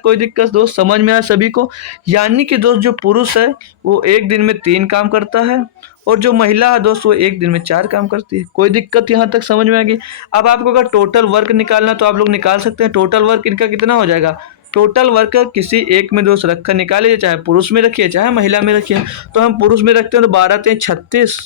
कोई दिक्कत दोस्त समझ में आया सभी को। यानी कि दोस्त जो पुरुष है वो एक दिन में 3 काम करता है और जो महिला है दोस्त वो एक दिन में 4 काम करती है। कोई दिक्कत यहाँ तक समझ में आ गई। अब आपको अगर टोटल वर्क निकालना तो आप लोग निकाल सकते हैं। टोटल वर्क इनका कितना हो जाएगा, टोटल वर्क किसी एक में दोस्त रखकर निकालिए, चाहे पुरुष में रखिए चाहे महिला में रखिए। तो हम पुरुष में रखते हैं तो 12 3 36,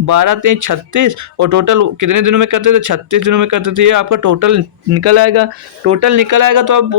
12 3 36, और टोटल कितने दिनों में करते थे, 36 दिनों में करते थे। ये आपका टोटल निकल आएगा। टोटल निकल आएगा तो अब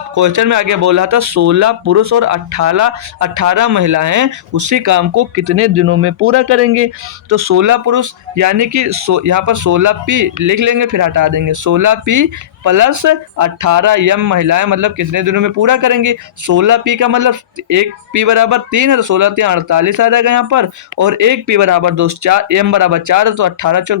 क्वेश्चन में आगे बोल रहा था 16 पुरुष और 18 महिलाएं उसी काम को कितने दिनों में पूरा करेंगे। तो 16 पुरुष यानी कि यहाँ पर 16 पी लिख लेंगे, फिर हटा देंगे। 16 पी प्लस 18 यम महिलाएं मतलब कितने दिनों में पूरा करेंगी। 16 पी का मतलब 1 पी बराबर 3 है तो 16 3 48 आ जाएगा यहाँ पर, और 1 पी बराबर दोस्त 4, एम बराबर 4 है तो 18 चौक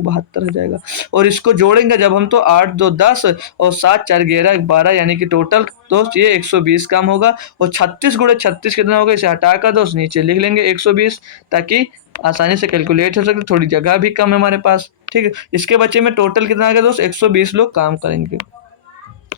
72 हो जाएगा। और इसको जोड़ेंगे जब हम तो 8 2 10 और 7 4 11 12, यानी कि टोटल दोस्त ये 120 काम होगा। और 36 गुणे 36 कितना होगा, इसे हटाकर दोस्त नीचे लिख लेंगे 120, ताकि आसानी से कैलकुलेट हो सके। थोड़ी जगह भी कम है हमारे पास, ठीक है। इसके बच्चे में टोटल कितना आ गया दोस्त, 120 लोग काम करेंगे।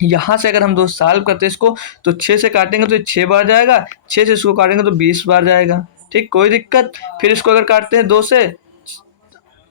यहाँ से अगर हम दोस्त सॉल्व करते हैं इसको, तो 6 से काटेंगे तो 6 बार जाएगा, 6 से इसको काटेंगे तो 20 बार जाएगा। ठीक, कोई दिक्कत। फिर इसको अगर काटते हैं 2 से,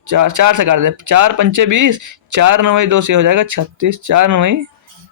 4 से काट दें, 4 पंचे 20, 4 नवई 2 से हो जाएगा 36, 4 नवई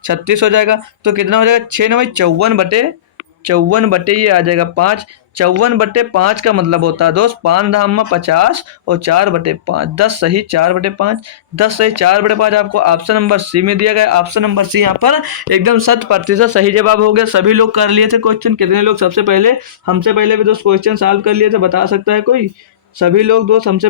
36 हो जाएगा। तो कितना हो जाएगा, 6 नवई 54 बटे ये आ जाएगा 5। 54/5 का मतलब होता है दोस्त 5 धाम 50 और 4/5, 10 सही 4/5, 10 सही 4/5 आपको ऑप्शन नंबर सी में दिया गया। ऑप्शन नंबर सी यहाँ पर एकदम 100% सही जवाब हो गया। सभी लोग कर लिए थे क्वेश्चन, कितने लोग सबसे पहले, हमसे पहले भी दोस्त क्वेश्चन सॉल्व कर लिए थे, बता सकता है कोई? सभी लोग दोस्त हमसे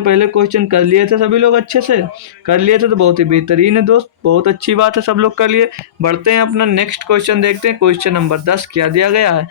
पहले क्वेश्चन कर लिए थे, सभी लोग अच्छे से कर लिए थे, तो बहुत ही बेहतरीन है दोस्त, बहुत अच्छी बात है, सब लोग कर लिए। बढ़ते हैं अपना नेक्स्ट क्वेश्चन देखते हैं। क्वेश्चन नंबर 10 क्या दिया गया है,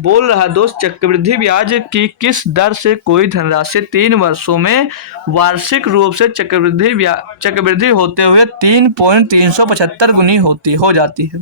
बोल रहा दोस्त चक्रवृद्धि ब्याज की किस दर से कोई धनराशि 3 वर्षों में वार्षिक रूप से चक्रवृद्धि होते हुए 3.375 गुनी हो जाती है।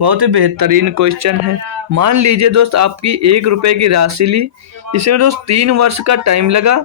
बहुत ही बेहतरीन क्वेश्चन है। मान लीजिए दोस्त आपकी 1 रुपए की राशि ली, इसमें दोस्त 3 वर्ष का टाइम लगा,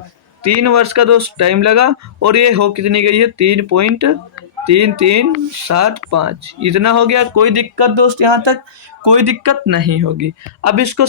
3 वर्ष का दोस्त टाइम लगा, और ये हो कितनी गई है, 3.3375, इतना हो गया। कोई दिक्कत दोस्त, यहाँ तक कोई दिक्कत नहीं होगी। अब इसको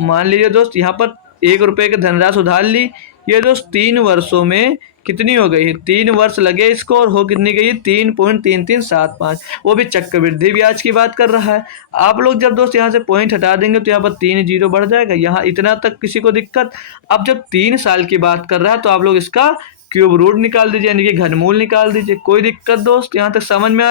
मान लीजिए दोस्त यहाँ पर 1 रुपए की धनराशि उधार ली, ये दोस्त 3 वर्षों में कितनी हो गई है, 3 वर्ष लगे इसको, और हो कितनी गई है, 3.3375, वो भी चक्रवृद्धि ब्याज की बात कर रहा है। आप लोग जब दोस्त यहाँ से पॉइंट हटा देंगे तो यहाँ पर 3 जीरो बढ़ जाएगा, यहाँ इतना तक किसी को दिक्कत। अब जब 3 साल की बात कर रहा है तो आप लोग इसका क्यूब रूट निकाल दीजिए, यानी कि घनमूल निकाल दीजिए, कोई दिक्कत दोस्त, यहाँ तक समझ में आ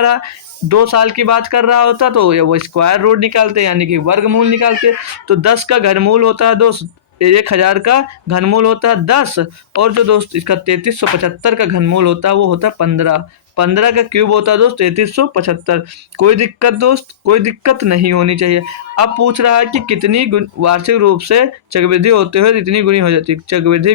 रहा है। 2 साल की बात कर रहा होता तो वो स्क्वायर रूट निकालते, यानी कि वर्गमूल निकालते। तो 10 का घनमूल होता है दोस्त 1000 का घनमूल होता है 10, और जो दोस्त इसका 3375 का घनमूल होता है वो होता है 15। 15 का क्यूब होता है दोस्त 3375। कोई दिक्कत दोस्त, कोई दिक्कत नहीं होनी चाहिए। अब पूछ रहा है कि कितनी वार्षिक रूप से चक्रवृद्धि होते हुए इतनी गुनी हो जाती है, चक्रवृद्धि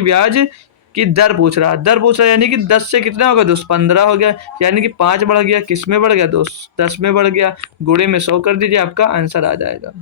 ब्याज की दर पूछ रहा है, दर पूछ रहा है, यानी कि 10 से कितना होगा दोस्त, 15 हो गया, यानी कि 5 बढ़ गया, किस में बढ़ गया दोस्त, 10 में बढ़ गया। गुणे में 100 कर दीजिए, आपका आंसर आ जाएगा।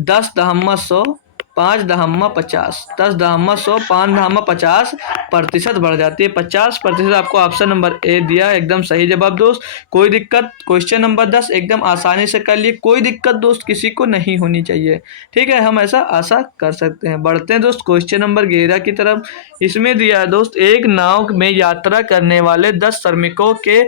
10 दहम्मा 100, 5 दहम्मा 50, 10 दहम्मा 100, 5 दहम्मा 50% बढ़ जाती है, 50% आपको ऑप्शन नंबर ए दिया, एकदम सही जवाब दोस्त। कोई दिक्कत, क्वेश्चन नंबर 10 एकदम आसानी से कर लिए, कोई दिक्कत दोस्त किसी को नहीं होनी चाहिए। ठीक है, हम ऐसा आशा कर सकते हैं। बढ़ते हैं दोस्त क्वेश्चन नंबर 11 की तरफ। इसमें दिया है दोस्त, एक नाव में यात्रा करने वाले 10 श्रमिकों के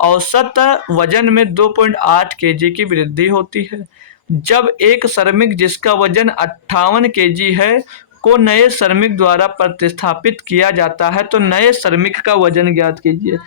औसत वजन में 2.8 kg की वृद्धि होती है जब एक श्रमिक जिसका वजन 58 kg है को नए श्रमिक द्वारा प्रतिस्थापित किया जाता है, तो नए श्रमिक का वजन ज्ञात कीजिए।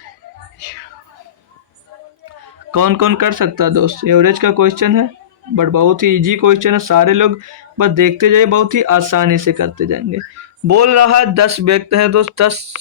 कौन कौन कर सकता है दोस्त, एवरेज का क्वेश्चन है, बट बहुत ही इजी क्वेश्चन है, सारे लोग बस देखते जाइए, बहुत ही आसानी से करते जाएंगे। बोल रहा है 10 व्यक्ति हैं दोस्त, 10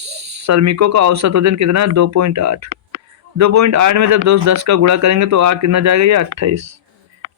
श्रमिकों का औसत वजन कितना है, 2.8। 2.8 में जब दोस्त 10 का गुणा करेंगे तो आ कितना जाएगा, ये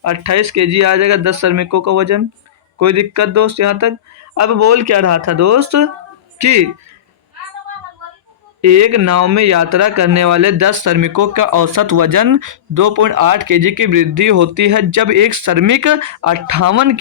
28 kg आ जाएगा 10 श्रमिकों का वजन। कोई दिक्कत दोस्त यहाँ तक। अब बोल क्या रहा था दोस्त कि एक नाव में यात्रा करने वाले 10 श्रमिकों का औसत वजन 2.8 kg की वृद्धि होती है जब एक श्रमिक 58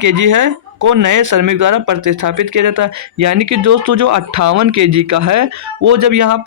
kg है को नए श्रमिक द्वारा प्रतिस्थापित किया जाता है। यानी कि दोस्तों जो 58 kg का है वो जब यहाँ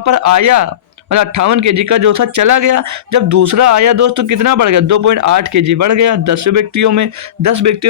पर आया, मतलब 58 kg का जो था चला गया, जब दूसरा आया दोस्त तो कितना बढ़ गया, 2.8 kg बढ़ गया, 10 व्यक्तियों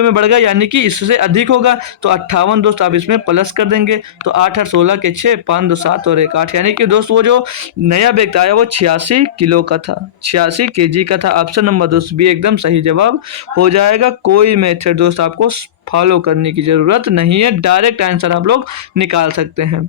में बढ़ गया, यानी कि इससे अधिक होगा। तो 58 दोस्त आप इसमें प्लस कर देंगे, तो 8 और 16 के 6, 5 2 7 और 1 8, यानी कि दोस्त वो जो नया व्यक्ति आया वो 86 किलो का था, 86 kg का था। ऑप्शन नंबर दोस्त भी एकदम सही जवाब हो जाएगा। कोई मेथड दोस्त आपको फॉलो करने की जरूरत नहीं है, डायरेक्ट आंसर आप लोग निकाल सकते हैं।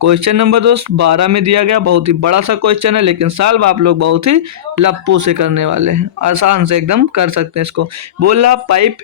क्वेश्चन नंबर दोस्त 12 में दिया गया, बहुत ही बड़ा सा क्वेश्चन है, लेकिन सॉल्व आप लोग बहुत ही लप्पू से करने वाले हैं, आसान से एकदम कर सकते हैं इसको। बोल रहा पाइप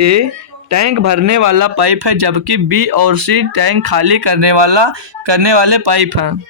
ए टैंक भरने वाला पाइप है, जबकि बी और सी टैंक खाली करने वाले पाइप हैं,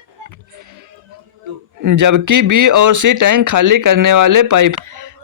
जबकि बी और सी टैंक खाली करने वाले पाइप।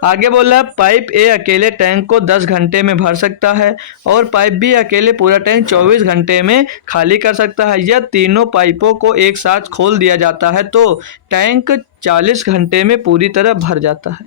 आगे बोल रहा है पाइप ए अकेले टैंक को 10 घंटे में भर सकता है और पाइप बी अकेले पूरा टैंक 24 घंटे में खाली कर सकता है। यह तीनों पाइपों को एक साथ खोल दिया जाता है तो टैंक 40 घंटे में पूरी तरह भर जाता है।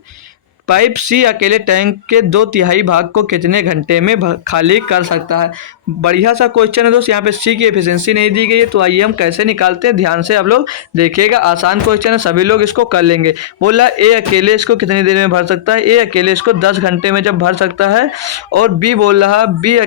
पाइप सी अकेले टैंक के 2/3 भाग को कितने घंटे में खाली कर सकता है। बढ़िया सा क्वेश्चन है दोस्त। यहाँ पे सी की एफिशिएंसी नहीं दी गई है, तो आइए हम कैसे निकालते हैं, ध्यान से आप लोग देखिएगा। आसान क्वेश्चन है, सभी लोग इसको कर लेंगे। बोला ए अकेले इसको कितनी देर में भर सकता है। ए अकेले इसको 10 घंटे में जब भर सकता है, और बी बोल रहा बी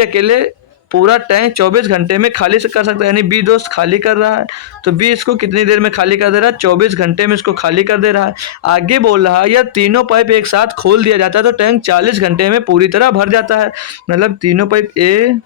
अकेले पूरा टैंक 24 घंटे में खाली से कर सकता है, यानी बी दोस्त खाली कर रहा है। तो बी इसको कितनी देर में खाली कर दे रहा है, 24 घंटे में इसको खाली कर दे रहा है। आगे बोल रहा है, यह तीनों पाइप एक साथ खोल दिया जाता है तो टैंक 40 घंटे में पूरी तरह भर जाता है। मतलब तीनों पाइप ए,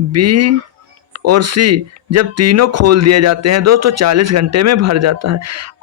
बी और सी जब तीनों खोल दिए जाते हैं दोस्तों, 40 घंटे में भर जाता है।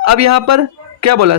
अब यहाँ पर क्या बोला,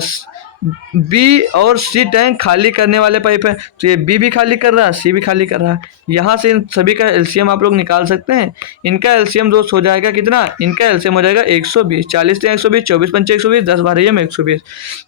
बी और सी टैंक खाली करने वाले पाइप है, तो ये बी भी खाली कर रहा है, सी भी खाली कर रहा है। यहाँ से इन सभी का एलसीएम आप लोग निकाल सकते हैं। इनका एलसीएम दोस्त हो जाएगा कितना, इनका एलसीएम हो जाएगा 120। 40 से 120, 24 पंचे 120, 10 12 में 120।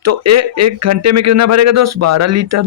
तो एक घंटे में कितना भरेगा दोस्त, 12 लीटर।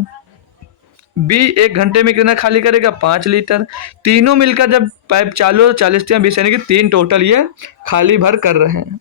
बी एक घंटे में कितना खाली करेगा, 5 लीटर। तीनों मिलकर जब पाइप चालू हो, 40 या 20 यानी कि 3 टोटल ये खाली भर कर रहे हैं।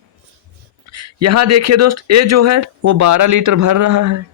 यहाँ देखिए दोस्त, ए जो है वो 12 लीटर भर रहा है,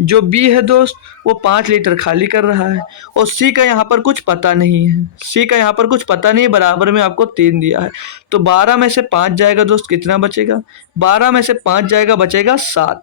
जो बी है दोस्त वो 5 लीटर खाली कर रहा है, और सी का यहाँ पर कुछ पता नहीं है। सी का यहाँ पर कुछ पता नहीं है, बराबर में आपको 3 दिया है। तो 12 में से 5 जाएगा दोस्त, कितना बचेगा, 12 में से 5 जाएगा, बचेगा 7।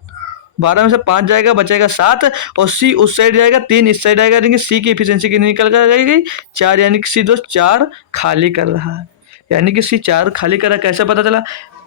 12 में से 5 जाएगा, बचेगा 7। और सी उस साइड जाएगा, 3 इस साइड आएगा, यानी कि सी की एफिशिएंसी कितनी निकल कर आएगी, 4। यानी कि सी दोस्त 4 खाली कर रहा है, यानी कि सी 4 खाली कर रहा है। कैसे पता चला,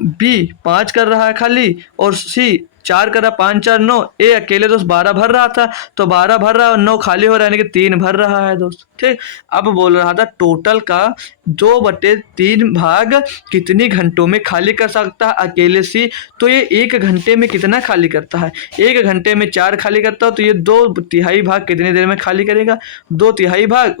बी 5 कर रहा है खाली और सी 4 कर रहा है, 5 4 9। ए अकेले दोस्त 12 भर रहा था, तो 12 भर रहा है और 9 खाली हो रहा है, यानी कि 3 भर रहा है दोस्त। ठीक, अब बोल रहा था टोटल का 2/3 भाग कितनी घंटों में खाली कर सकता है अकेले सी। तो ये 1 घंटे में कितना खाली करता है, 1 घंटे में 4 खाली करता है, तो ये 2/3 भाग कितनी देर में खाली करेगा, 2/3 भाग,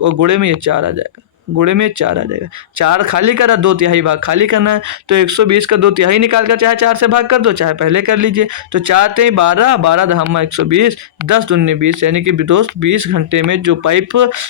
और गुणे में ये 4 आ जाएगा, गुणे में 4 आ जाएगा। 4 खाली करा, 2/3 भाग खाली करना है, तो 120 का 2/3 निकाल कर चाहे 4 से भाग कर दो, चाहे पहले कर लीजिए। तो 4 3 12, 12 दहम्मा 120, 10 दूनी 20, यानी कि दोस्त 20 घंटे में जो पाइप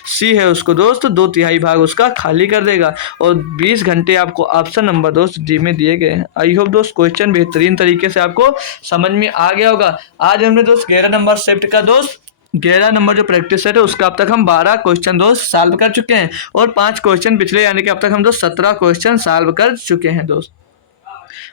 सी है उसको दोस्त 2/3 भाग उसका खाली कर देगा। और 20 घंटे आपको ऑप्शन नंबर दोस्त डी में दिए गए हैं। आई होप दोस्त क्वेश्चन बेहतरीन तरीके से आपको समझ में आ गया होगा। आज हमने दोस्त 11 नंबर शिफ्ट का दोस्त 11 नंबर जो प्रैक्टिस सेट है उसका अब तक हम 12 क्वेश्चन दोस्त सॉल्व कर चुके हैं, और 5 क्वेश्चन पिछले, यानी कि अब तक हम दोस्त 17 क्वेश्चन सॉल्व कर चुके हैं दोस्त।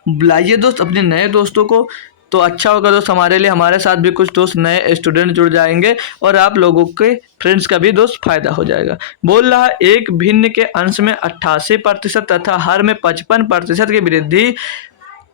बुलाइए दोस्त अपने नए दोस्तों को, तो अच्छा होगा दोस्त हमारे लिए, हमारे साथ भी कुछ दोस्त नए स्टूडेंट जुड़ जाएंगे और आप लोगों के फ्रेंड्स का भी दोस्त फायदा हो जाएगा। बोल रहा है एक भिन्न के अंश में 88% तथा हर में 55% की वृद्धि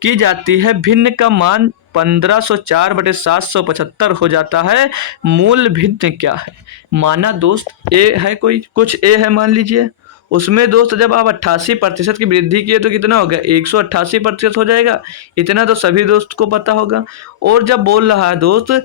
की जाती है। भिन्न का मान 1504/775 हो जाता है। मूल भिन्न क्या है। माना दोस्त ए है, कोई कुछ ए है मान लीजिए, उसमें दोस्त जब आप 88% की वृद्धि किए तो कितना हो गया, 188% हो जाएगा। इतना तो सभी दोस्त को पता होगा। और जब बोल रहा है दोस्त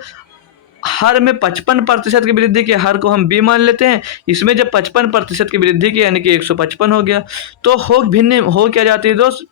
हर में 55% की वृद्धि की, हर को हम बी मान लेते हैं, इसमें जब 55% की वृद्धि की यानी कि 155 हो गया, तो हो भिन्न हो क्या जाती है दोस्त,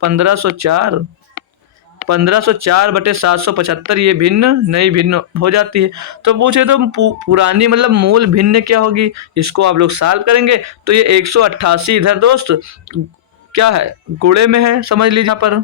1504/775 ये भिन्न नई भिन्न हो जाती है। तो पूछे तो पुरानी मतलब मूल भिन्न क्या होगी, इसको आप लोग सॉल्व करेंगे। तो ये 188 इधर दोस्त क्या है, गुणे में है, समझ लीजिए। यहाँ पर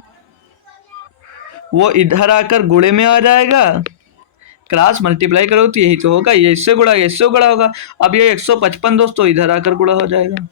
वो इधर आकर गुणे में आ जाएगा, क्रॉस मल्टीप्लाई करो तो यही तो होगा, ये इससे गुणा, ये इससे गुणा होगा। अब ये 155 दोस्तों इधर आकर गुणा हो जाएगा।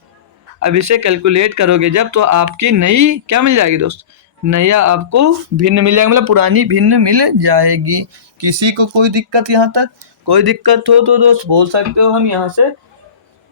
अब इसे कैलकुलेट करोगे जब, तो आपकी नई क्या मिल जाएगी दोस्त, नया आपको भिन्न मिल जाएगा, मतलब पुरानी भिन्न मिल जाएगी। किसी को कोई दिक्कत, यहाँ तक कोई दिक्कत हो तो दोस्त बोल सकते हो, हम यहाँ से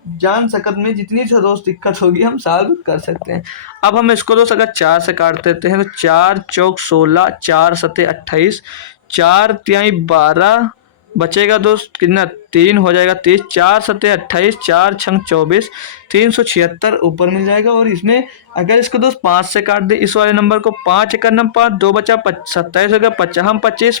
जान सकत में जितनी सा दोस्त दिक्कत होगी हम सॉल्व कर सकते हैं। अब हम इसको दोस्त अगर 4 से काट देते हैं तो 4 चौक 16, 4 सते 28, 4 तिहाई 12 बचेगा दोस्त कितना, 3 हो जाएगा 30, 4 सते 28, 4 छंग 24, 376 ऊपर मिल जाएगा। और इसमें अगर इसको दोस्त 5 से काट दे इस वाले नंबर को, 5 1 9 5, 2 बचा 27 हो गया, 55 25,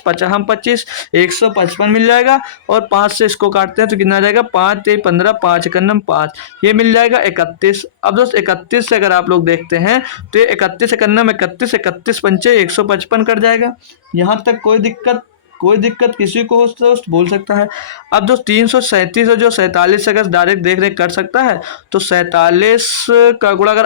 55 25, 155 मिल जाएगा। और 5 से इसको काटते हैं तो कितना आ जाएगा, 5 3 15, 5 1 9 5, ये मिल जाएगा 31। अब दोस्त 31 से अगर आप लोग देखते हैं तो ये 31 1 9 31, 31 पंचे 155 कट जाएगा। यहाँ तक कोई दिक्कत कोई दिक्कत किसी को हो तो दोस्त बोल सकता है। अब दोस्त 337 और जो 47 अगर डायरेक्ट देख रेख कर सकता है तो 47 का गुणा अगर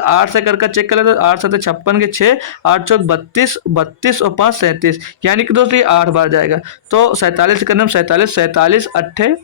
8 से कर चेक करें तो 8 7 56 के 6, 8 चौक 32, 32 और 5 37, यानी कि दोस्त ये 8 बार जाएगा। तो 47 करना 47, 47 अट्ठे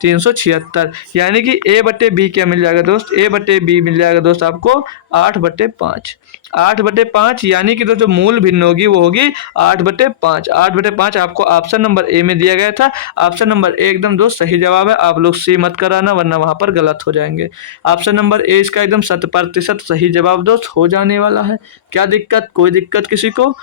376, यानी कि ए बटे बी क्या मिल जाएगा दोस्त, ए बटे बी मिल जाएगा दोस्त आपको 8/5। 8/5 यानी कि दोस्तों मूल भिन्न होगी वो होगी 8/5। 8/5 आपको ऑप्शन नंबर ए में दिया गया था। ऑप्शन नंबर ए एकदम दोस्त सही जवाब है। आप लोग सी मत कराना वरना वहां पर गलत हो जाएंगे। ऑप्शन नंबर ए इसका एकदम 100% सही जवाब दोस्त हो जाने वाला है। क्या दिक्कत, कोई दिक्कत किसी को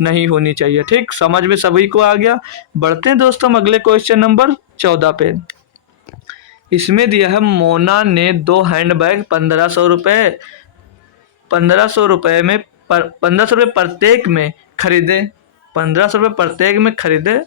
नहीं होनी चाहिए। ठीक, समझ में सभी को आ गया। बढ़ते हैं दोस्तों हम अगले क्वेश्चन नंबर 14 पे। इसमें दिया है मोना ने 2 हैंडबैग 1500 रुपये 1500 रुपये में 1500 रुपये प्रत्येक में खरीदे। 1500 रुपये प्रत्येक में खरीदे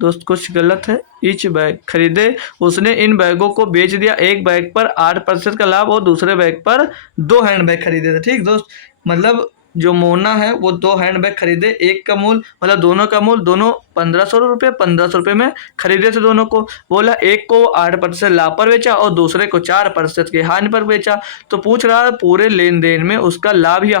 दोस्त, कुछ गलत है। ईच बैग खरीदे, उसने इन बैगों को बेच दिया। एक बैग पर 8% का लाभ और दूसरे बैग पर 2 हैंड बैग खरीदे थे। ठीक दोस्त, मतलब जो मोना है वो 2 हैंड बैग खरीदे। एक का मूल मतलब दोनों का मूल दोनों 1500 रुपये में खरीदे थे दोनों को। बोला एक को 8% लाभ पर बेचा और दूसरे को 4% की हानि पर बेचा। तो पूछ रहा है पूरे लेन देन में उसका लाभ या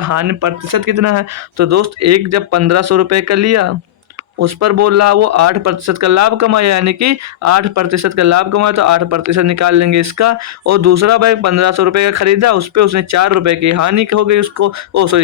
हानि प्रतिशत कितना है। तो दोस्त एक जब 1500 रुपये का लिया उस पर बोल रहा वो 8% का लाभ कमाया, यानी कि 8% का लाभ कमाया तो 8% निकाल लेंगे इसका। और दूसरा बैग 1500 रुपये का खरीदा, उस पर उसने 4 रुपये की हानि हो गई उसको,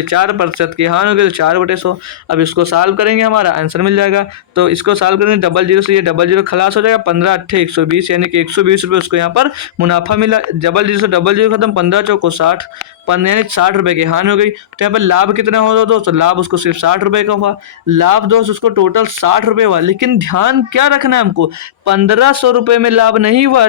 4% की हानि हो गई तो 4/100। अब इसको सॉल्व करेंगे हमारा आंसर मिल जाएगा। तो इसको सॉल्व करेंगे, डबल जीरो से ये डबल जीरो खलास हो जाएगा। 15 अट्ठे 120, यानी कि 120 रुपये उसको यहाँ पर मुनाफा मिला। डबल जीरो से डबल जीरो खत्म, 15 चौको 60, यानी 60 रुपये की हानि हो गई। तो यहाँ पर लाभ कितना हो दोस्तों, लाभ उसको सिर्फ 60 रुपये का हुआ। लाभ दोस्त उसको टोटल 60 रुपये हुआ, लेकिन ध्यान क्या रखना है हमको, 1500 रुपये में लाभ नहीं हुआ,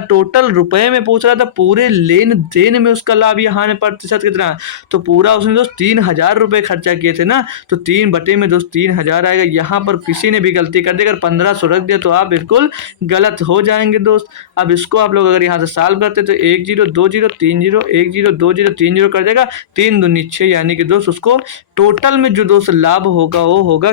टोटल रुपए में पूछ रहा था। पूरे लेन देन में उसका लाभ या हानि प्रतिशत कितना है। तो पूरा उसने दोस्त 3000 रुपये खर्चा किए थे ना, तो 3 बटे में दोस्त 3000 आएगा। यहाँ पर किसी ने भी गलती कर दी, अगर 1500 रख दिया तो आप बिल्कुल गलत हो जाएंगे दोस्त। अब इसको आप लोग अगर यहाँ से सॉल्व करते तो 1 0 2 0 3 0 1 0 2 0 3 0 कर जाएगा, 3 दूनी 6, यानी कि दोस्त उसको टोटल में जो दोस्त लाभ होगा वो होगा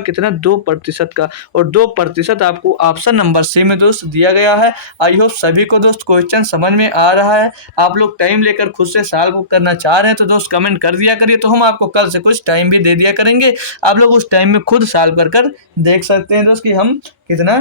कितना, 2% का। और 2% आपको ऑप्शन नंबर सी में दोस्त दिया गया है। आई होप सभी को दोस्त क्वेश्चन समझ में आ रहा है। आप लोग टाइम लेकर खुद से सॉल्व करना चाह रहे हैं तो दोस्त कमेंट कर दिया करिए, तो हम आपको कल से कुछ टाइम भी दे दिया करेंगे। आप लोग उस टाइम में खुद सॉल्व कर देख सकते हैं दोस्त कि हम कितना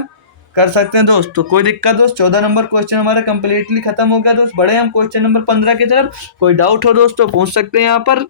कर सकते हैं दोस्त। तो कोई दिक्कत दोस्त, 14 नंबर क्वेश्चन हमारा कंप्लीटली खत्म हो गया दोस्त। बढ़े हम क्वेश्चन नंबर 15 की तरफ। कोई डाउट हो दोस्त तो पूछ सकते हैं, यहाँ पर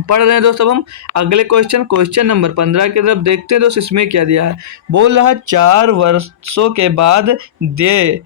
पढ़ रहे हैं दोस्त। अब हम अगले क्वेश्चन नंबर 15 की तरफ देखते हैं दोस्त। इसमें क्या दिया है, बोल रहा 4 वर्षों के बाद दे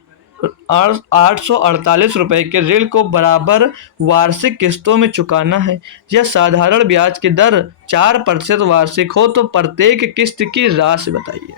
848 रुपए के ऋण को बराबर वार्षिक किस्तों में चुकाना है। यह साधारण ब्याज की दर 4% वार्षिक हो तो प्रत्येक किस्त की राशि बताइए।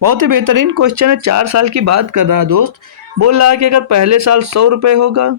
बहुत ही बेहतरीन क्वेश्चन है। 4 साल की बात कर रहा है दोस्त। बोल रहा है कि अगर पहले साल 100 रुपये होगा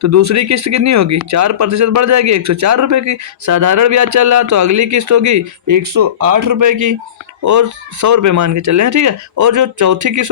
तो दूसरी किस्त कितनी होगी, 4% बढ़ जाएगी 104 रुपये की। साधारण ब्याज चल रहा तो अगली किस्त होगी 108 रुपये की और 100 रुपये मान के चल रहे हैं, ठीक है। और जो चौथी किस्त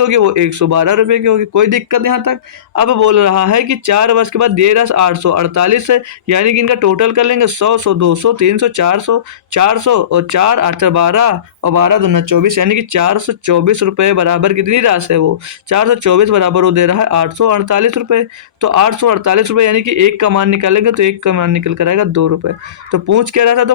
होगी वो 112 रुपये की होगी। कोई दिक्कत यहाँ तक। अब बोल रहा है कि 4 वर्ष के बाद दे रहा 848 है, यानी कि इनका टोटल कर लेंगे 100 100 200 300 400 400 और 4 8 12 और 12 दूना 24, यानी कि 424 रुपये बराबर कितनी राशि है वो 424 बराबर वो दे रहा है 848 रुपये। तो 848 रुपये यानी कि एक का मान निकालेंगे तो एक का मान निकल कर आएगा 2 रुपये। तो पूछ क्या रहा था, तो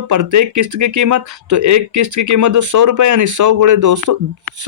प्रत्येक किस्त की कीमत, तो एक किस्त की कीमत 100 रुपये, यानी 100 गुणे 200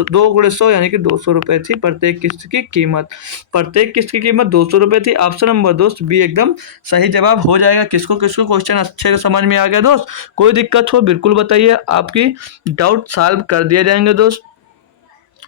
2 गुणे 100 यानी कि 200 रुपये थी प्रत्येक किस्त की कीमत। प्रत्येक किस्त की कीमत 200 रुपये थी। ऑप्शन नंबर दोस्त बी एकदम सही जवाब हो जाएगा। किसको किसको क्वेश्चन अच्छे से समझ में आ गया दोस्त, कोई दिक्कत हो बिल्कुल बताइए, आपकी डाउट सॉल्व कर दिए जाएंगे दोस्त।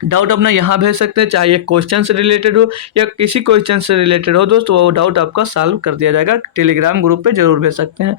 डाउट अपना यहाँ भेज सकते हैं, चाहे क्वेश्चन से रिलेटेड हो या किसी क्वेश्चन से रिलेटेड हो दोस्त, वो डाउट आपका सॉल्व कर दिया जाएगा। टेलीग्राम ग्रुप पे जरूर भेज सकते हैं।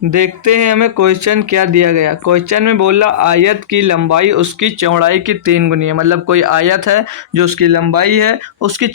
देखते हैं हमें क्वेश्चन क्या दिया गया। क्वेश्चन में बोला आयत की लंबाई उसकी चौड़ाई की 3 गुनी है। मतलब कोई आयत है जो उसकी लंबाई है, उसकी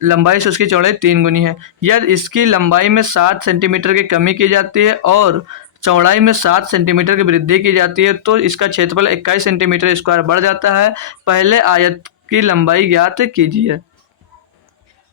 लंबाई से उसकी चौड़ाई 3 गुनी है। यदि इसकी लंबाई में 7 सेंटीमीटर की कमी की जाती है और चौड़ाई में 7 सेंटीमीटर की वृद्धि की जाती है तो इसका क्षेत्रफल 21 सेंटीमीटर स्क्वायर बढ़ जाता है। पहले आयत की लंबाई ज्ञात कीजिए।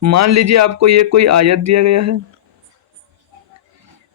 मान लीजिए आपको ये कोई आयत दिया गया है,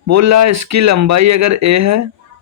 बोल रहा है इसकी लंबाई अगर ए है,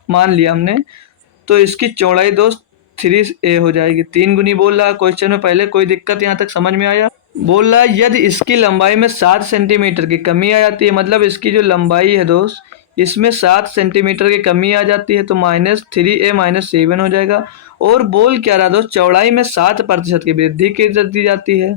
मान लिया हमने, तो इसकी चौड़ाई दोस्त 3a हो जाएगी। 3 गुनी बोल रहा है क्वेश्चन में। पहले कोई दिक्कत यहाँ तक समझ में आया? बोल रहा है यदि इसकी लंबाई में 7 सेंटीमीटर की कमी आ जाती है, मतलब इसकी जो लंबाई है दोस्त, इसमें 7 सेंटीमीटर की कमी आ जाती है तो -3a-7 हो जाएगा। और बोल क्या रहा दोस्त, चौड़ाई में 7% की वृद्धि कर दी जाती है।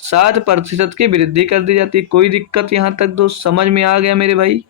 7% की वृद्धि कर दी जाती है। कोई दिक्कत यहाँ तक दोस्त समझ में आ गया मेरे भाई?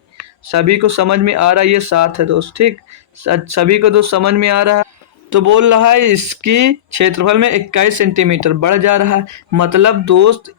सभी को समझ में आ रहा है? ये 7 है दोस्त, ठीक। सभी को दोस्त समझ में आ रहा है? तो बोल रहा है इसकी क्षेत्रफल में 21 सेंटीमीटर बढ़ जा रहा है। मतलब दोस्त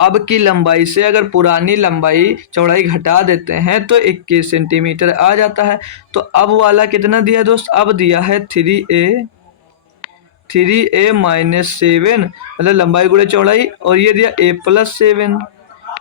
अब की लंबाई से अगर पुरानी लंबाई चौड़ाई घटा देते हैं तो 21 सेंटीमीटर आ जाता है। तो अब वाला कितना दिया दोस्त? अब दिया है 3a-7, मतलब लंबाई गुणे चौड़ाई, और ये दिया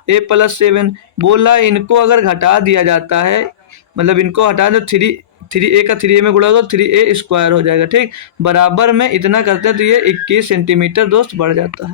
a+7 बोला इनको अगर घटा दिया जाता है, मतलब इनको हटा दो, 3a का 3a में गुणा तो 3a² हो जाएगा, ठीक। बराबर में इतना करते हैं तो ये 21 सेंटीमीटर दोस्त बढ़ जाता है।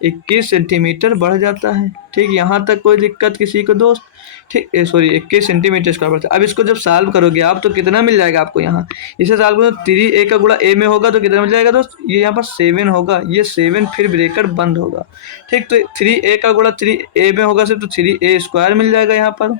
21 सेंटीमीटर बढ़ जाता है, ठीक। यहाँ तक कोई दिक्कत किसी को दोस्त? ठीक, सॉरी 21 सेंटीमीटर स्क्वायर बढ़ता है। अब इसको जब सॉल्व करोगे आप तो कितना मिल जाएगा आपको? यहाँ इसे सॉल्व करो, 3a का गुणा a में होगा तो कितना मिल जाएगा दोस्त? ये यहाँ पर 7 होगा, ये 7 फिर ब्रेकेट बंद होगा, ठीक। तो 3a का गुणा 3a में होगा सिर्फ, तो 3a² मिल जाएगा यहाँ पर।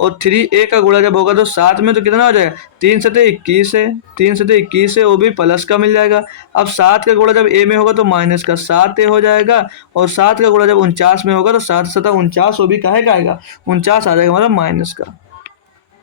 और 3a का गुणा जब होगा तो 7 में तो कितना हो जाएगा? 3 सते 21 है, 3 सते 21 है, वो भी प्लस का मिल जाएगा। अब 7 का गुणा जब a में होगा तो माइनस का 7a हो जाएगा। और 7 का गुणा जब 49 में होगा तो 7 सता 49, वो भी काहे का आएगा? 49 आ जाएगा, मतलब माइनस का,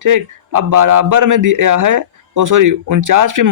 ठीक। अब बराबर में दिया है, ओ सॉरी 49 फिर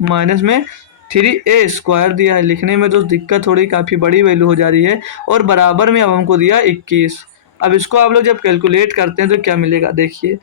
माइनस में 3a² दिया है। लिखने में तो दिक्कत थोड़ी काफ़ी बड़ी वैल्यू हो जा रही है। और बराबर में अब हमको दिया 21। अब इसको आप लोग जब कैलकुलेट करते हैं तो क्या मिलेगा? देखिए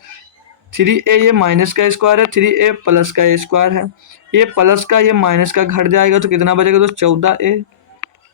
3a ये माइनस का स्क्वायर है, 3a प्लस का स्क्वायर है। ये प्लस का ये माइनस का घट जाएगा तो कितना बचेगा दोस्त?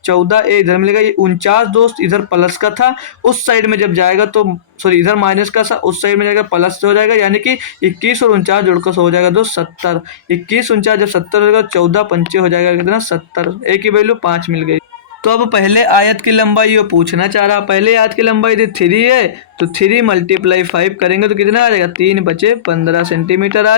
14a इधर मिलेगा। ये 49 दोस्त इधर प्लस का था, उस साइड में जब जाएगा तो सॉरी इधर माइनस का था, उस साइड में जाएगा प्लस से हो जाएगा, यानी कि 21 और 49 जोड़कर हो जाएगा दोस्त 70। 21 49 जब 70 हो जाएगा, 14 पंचे हो जाएगा कितना? 70। a की वैल्यू 5 मिल गई। तो अब पहले आयत की लंबाई वो पूछना चाह रहा। पहले आयत की लंबाई थी 3 है, तो 3 × 5 करेंगे तो कितना आ जाएगा? 3 बचे 15 सेंटीमीटर आ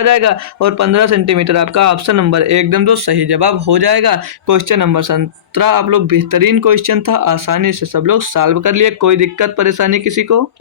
जाएगा। और 15 सेंटीमीटर आपका ऑप्शन नंबर एकदम तो सही जवाब हो जाएगा। क्वेश्चन नंबर 17 आप लोग बेहतरीन क्वेश्चन था, आसानी से सब लोग सॉल्व कर लिए। कोई दिक्कत परेशानी किसी को?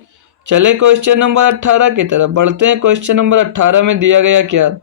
चले क्वेश्चन नंबर 18 की तरफ बढ़ते हैं। क्वेश्चन नंबर 18 में दिया गया क्या?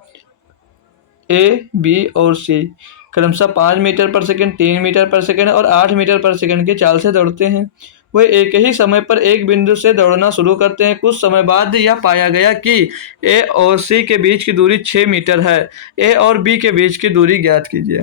ए, बी और सी क्रमशः 5 मीटर पर सेकंड, 3 मीटर पर सेकंड और 8 मीटर पर सेकंड की चाल से दौड़ते हैं। वे एक ही समय पर एक बिंदु से दौड़ना शुरू करते हैं। कुछ समय बाद यह पाया गया कि ए और सी के बीच की दूरी 6 मीटर है। ए और बी के बीच की दूरी ज्ञात कीजिए।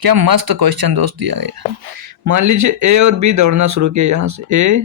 क्या मस्त क्वेश्चन दोस्त दिया गया। मान लीजिए ए और बी दौड़ना शुरू किया, यहाँ से ए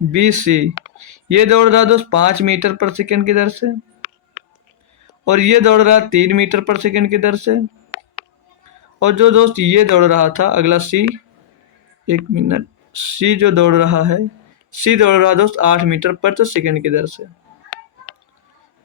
बी सी, ये दौड़ रहा दोस्त 5 मीटर पर सेकंड की दर से, और ये दौड़ रहा 3 मीटर पर सेकंड की दर से, और जो दोस्त ये दौड़ रहा था अगला सी, एक मिनट, सी जो दौड़ रहा है, सी दौड़ रहा दोस्त 8 मीटर पर सेकंड की दर से।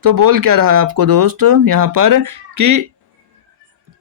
तो बोल क्या रहा है आपको दोस्त यहाँ पर कि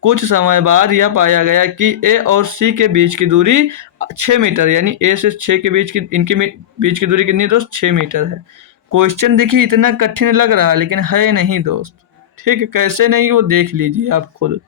कुछ समय बाद यह पाया गया कि ए और सी के बीच की दूरी 6 मीटर, यानी ए से 6 के बीच की इनके बीच की दूरी कितनी दोस्त? 6 मीटर है। क्वेश्चन देखिए इतना कठिन लग रहा है लेकिन है नहीं दोस्त, ठीक है। कैसे नहीं वो देख लीजिए आप खुद।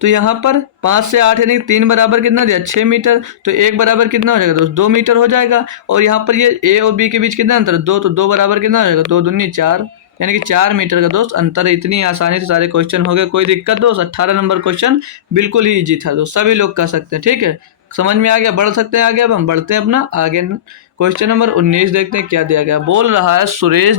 तो यहाँ पर 5 से 8 यानी 3 बराबर कितना दिया? 6 मीटर। तो 1 बराबर कितना हो जाएगा दोस्त? 2 मीटर हो जाएगा। और यहाँ पर ये ए और बी के बीच कितना अंतर? 2, तो 2 बराबर कितना हो जाएगा? 2 दूनी 4, यानी कि 4 मीटर का दोस्त अंतर है। इतनी आसानी से सारे क्वेश्चन हो गए। कोई दिक्कत दोस्त? 18 नंबर क्वेश्चन बिल्कुल ही ईजी था दोस्त, सभी लोग कर सकते हैं, ठीक है। समझ में आ गया? बढ़ सकते हैं आगे। अब हम बढ़ते हैं अपना आगे। क्वेश्चन नंबर 19 देखते हैं क्या दिया गया। बोल रहा है सुरेश,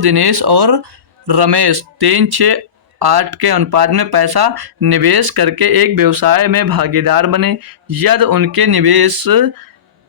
दिनेश और रमेश 3, 6, 8 के अनुपात में पैसा निवेश करके एक व्यवसाय में भागीदार बने। यदि उनके निवेश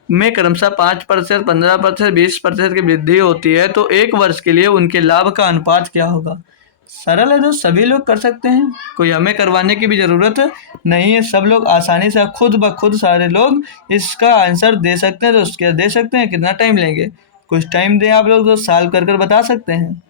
में क्रमशः 5%, 15%, 20% की वृद्धि होती है तो एक वर्ष के लिए उनके लाभ का अनुपात क्या होगा? सरल है दोस्त, सभी लोग कर सकते हैं, कोई हमें करवाने की भी ज़रूरत नहीं है। सब लोग आसानी से खुद ब खुद सारे लोग इसका आंसर दे सकते हैं। दोस्त क्या दे सकते हैं? कितना टाइम लेंगे? कुछ टाइम दें आप लोग दोस्त, सॉल्व कर बता सकते हैं।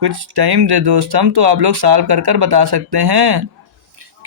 कुछ टाइम दे दोस्त हम, तो आप लोग सॉल्व कर बता सकते हैं।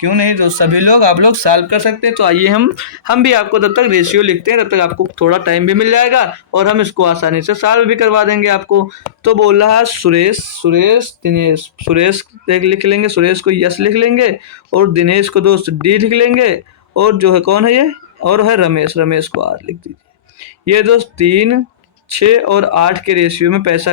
क्यों नहीं दोस्त, सभी लोग आप लोग सॉल्व कर सकते हैं। तो आइए हम भी आपको तब तक रेशियो लिखते हैं, तब तक आपको थोड़ा टाइम भी मिल जाएगा और हम इसको आसानी से सॉल्व भी करवा देंगे आपको। तो बोल रहा है सुरेश, सुरेश दिनेश, सुरेश लिख लेंगे, सुरेश को यस लिख लेंगे और दिनेश को दोस्त डी लिख लेंगे और जो है कौन है ये, और है रमेश, रमेश को आर लिख दीजिए। ये दोस्त 3, 6 और 8 के रेशियो में पैसा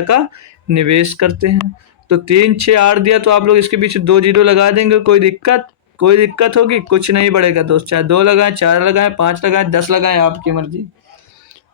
का निवेश करते हैं। तो 3, 6, 8 दिया तो आप लोग इसके पीछे 2 जीरो लगा देंगे। कोई दिक्कत होगी? कुछ नहीं बढ़ेगा दोस्त, चाहे 2 लगाएं, 4 लगाएं, 5 लगाएं, 10 लगाएं, आपकी मर्जी।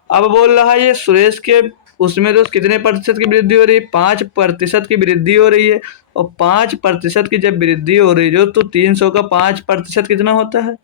अब बोल रहा है ये सुरेश के उसमें दोस्त कितने प्रतिशत की वृद्धि हो रही है? 5% की वृद्धि हो रही है। और 5% की जब वृद्धि हो रही है तो 300 का 5% कितना होता है?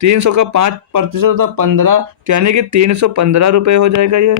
300 का 5% होता है 15, यानी कि 315 रुपये हो जाएगा ये।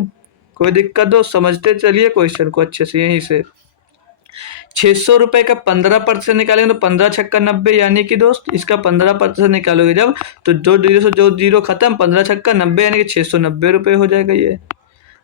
कोई दिक्कत दोस्त, समझते चलिए क्वेश्चन को अच्छे से। यहीं से 600 रुपये का 15% निकालेंगे तो 15 छक्का 90, यानी कि दोस्त इसका 15% निकालोगे जब तो जो जीरो खत्म, 15 छक्का 90 यानी कि 690 रुपये हो जाएगा ये।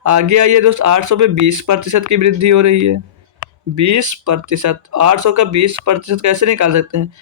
आगे आइए दोस्त, 800 पे 20% की वृद्धि हो रही है। 20%, 800 का 20% कैसे निकाल सकते हैं?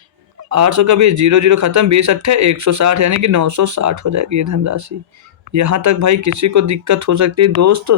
800 का 20, जीरो जीरो खत्म, 20 अट्ठे 160, यानी कि 960 हो जाएगी ये धनराशि। यहाँ तक भाई किसी को दिक्कत हो सकती है दोस्त,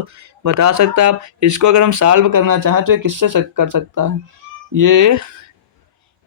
बता सकता है आप। इसको अगर हम सॉल्व करना चाहें तो ये किससे कर सकता है?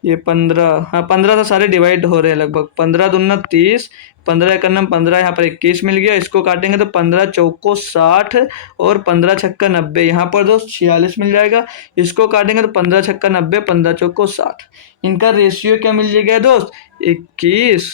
ये 15, हाँ 15 से सारे डिवाइड हो रहे हैं लगभग। 15 दूना 30, 15 एक 15, यहाँ पर 21 मिल गया। इसको काटेंगे तो 15 चौको 60 और 15 छक्का 90, यहाँ पर दोस्त 46 मिल जाएगा। इसको काटेंगे तो 15 छक्का 90, 15 चौको 60। इनका रेशियो क्या मिल जाएगा दोस्त? 21,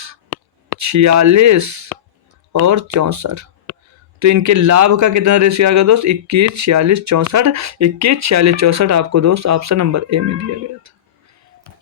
46 और 64। तो इनके लाभ का कितना रेशियो आएगा दोस्त? 21, 46, 64। 21, 46, 64 आपको दोस्त ऑप्शन नंबर ए में दिया गया था।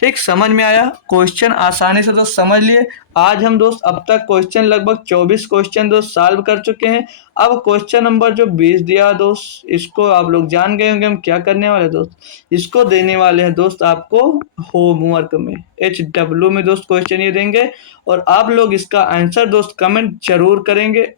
ठीक, समझ में आया? क्वेश्चन आसानी से दोस्त समझ लिए। आज हम दोस्त अब तक क्वेश्चन लगभग 24 क्वेश्चन दोस्त सॉल्व कर चुके हैं। अब क्वेश्चन नंबर जो 20 दिया दोस्त, इसको आप लोग जान गए होंगे हम क्या करने वाले दोस्त। इसको देने वाले हैं दोस्त आपको होमवर्क में, HW में दोस्त क्वेश्चन ये देंगे और आप लोग इसका आंसर दोस्त कमेंट जरूर करेंगे।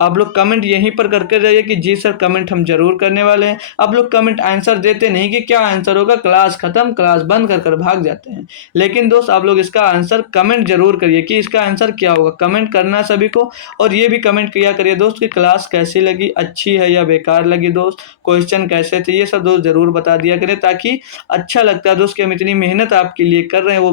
आप लोग कमेंट यहीं पर करके जाइए कि जी सर कमेंट हम जरूर करने वाले हैं। आप लोग कमेंट आंसर देते नहीं कि क्या आंसर होगा, क्लास खत्म, क्लास बंद कर भाग जाते हैं। लेकिन दोस्त आप लोग इसका आंसर कमेंट जरूर करिए कि इसका आंसर क्या होगा। कमेंट करना सभी को, और ये भी कमेंट किया करिए दोस्त कि क्लास कैसी लगी, अच्छी है या बेकार लगी दोस्त, क्वेश्चन कैसे थे, ये सब दोस्त जरूर बता दिया करें, ताकि अच्छा लगता है दोस्त कि हम इतनी मेहनत आपके लिए कर रहे हैं, वो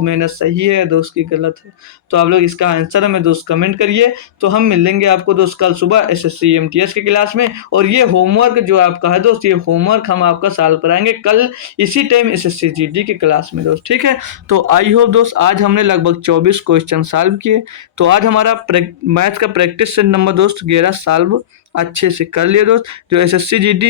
मेहनत सही है दोस्त की गलत है। तो आप लोग इसका आंसर हमें दोस्त कमेंट करिए। तो हम मिलेंगे आपको दोस्त कल सुबह SSC MTS की क्लास में। और ये होमवर्क जो आपका है दोस्त, ये होमवर्क हम आपका सॉल्व कराएंगे कल इसी टाइम SSC GD की क्लास में दोस्त, ठीक है। तो आई होप दोस्त आज हमने लगभग 24 क्वेश्चन सॉल्व किए। तो आज हमारा मैथ का प्रैक्टिस सेट नंबर दोस्त 11 सॉल्व अच्छे से कर लिए दोस्त। जो SSC GD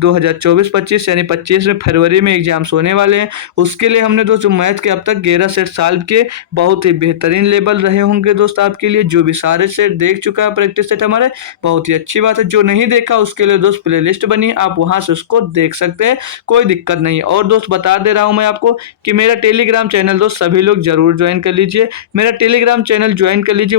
2024-25 यानी 25 में फरवरी में एग्जाम्स होने वाले हैं, उसके लिए हमने दोस्त मैथ के अब तक 11 सेट सॉल्व किए। बहुत ही बेहतरीन लेवल रहे होंगे दोस्त आपके लिए। जो भी सारे सेट देख चुका है प्रैक्टिस सेट हमारे, बहुत ही अच्छी बात है। जो नहीं देखा उसके लिए दोस्त प्ले लिस्ट बनी, आप वहां से उसको देख सकते हैं, कोई दिक्कत नहीं। और दोस्त बता दे रहा हूं मैं आपको कि मेरा टेलीग्राम चैनल दोस्त सभी लोग जरूर ज्वाइन कर लीजिए। मेरा टेलीग्राम चैनल ज्वाइन कर लीजिए,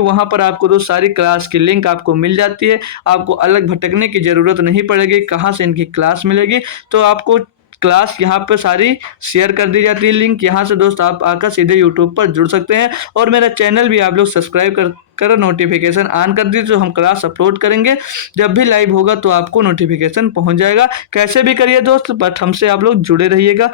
वहां पर आपको दोस्त सारी क्लास की लिंक आपको मिल जाती है। आपको अलग भटकने की जरूरत नहीं पड़ेगी कहाँ से इनकी क्लास मिलेगी। तो आपको क्लास यहाँ पे सारी शेयर कर दी जाती है लिंक, यहाँ से दोस्त आप आकर सीधे यूट्यूब पर जुड़ सकते हैं। और मेरा चैनल भी आप लोग सब्सक्राइब कर नोटिफिकेशन ऑन कर दीजिए, तो हम क्लास अपलोड करेंगे जब भी लाइव होगा तो आपको नोटिफिकेशन पहुंच जाएगा। कैसे भी करिए दोस्त, बट हमसे आप लोग जुड़े रहिएगा।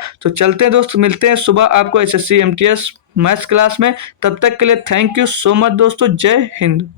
तो चलते हैं दोस्त, मिलते हैं सुबह आपको SSC MTS मैथ्स क्लास में। तब तक के लिए थैंक यू सो मच दोस्तों, जय हिंद।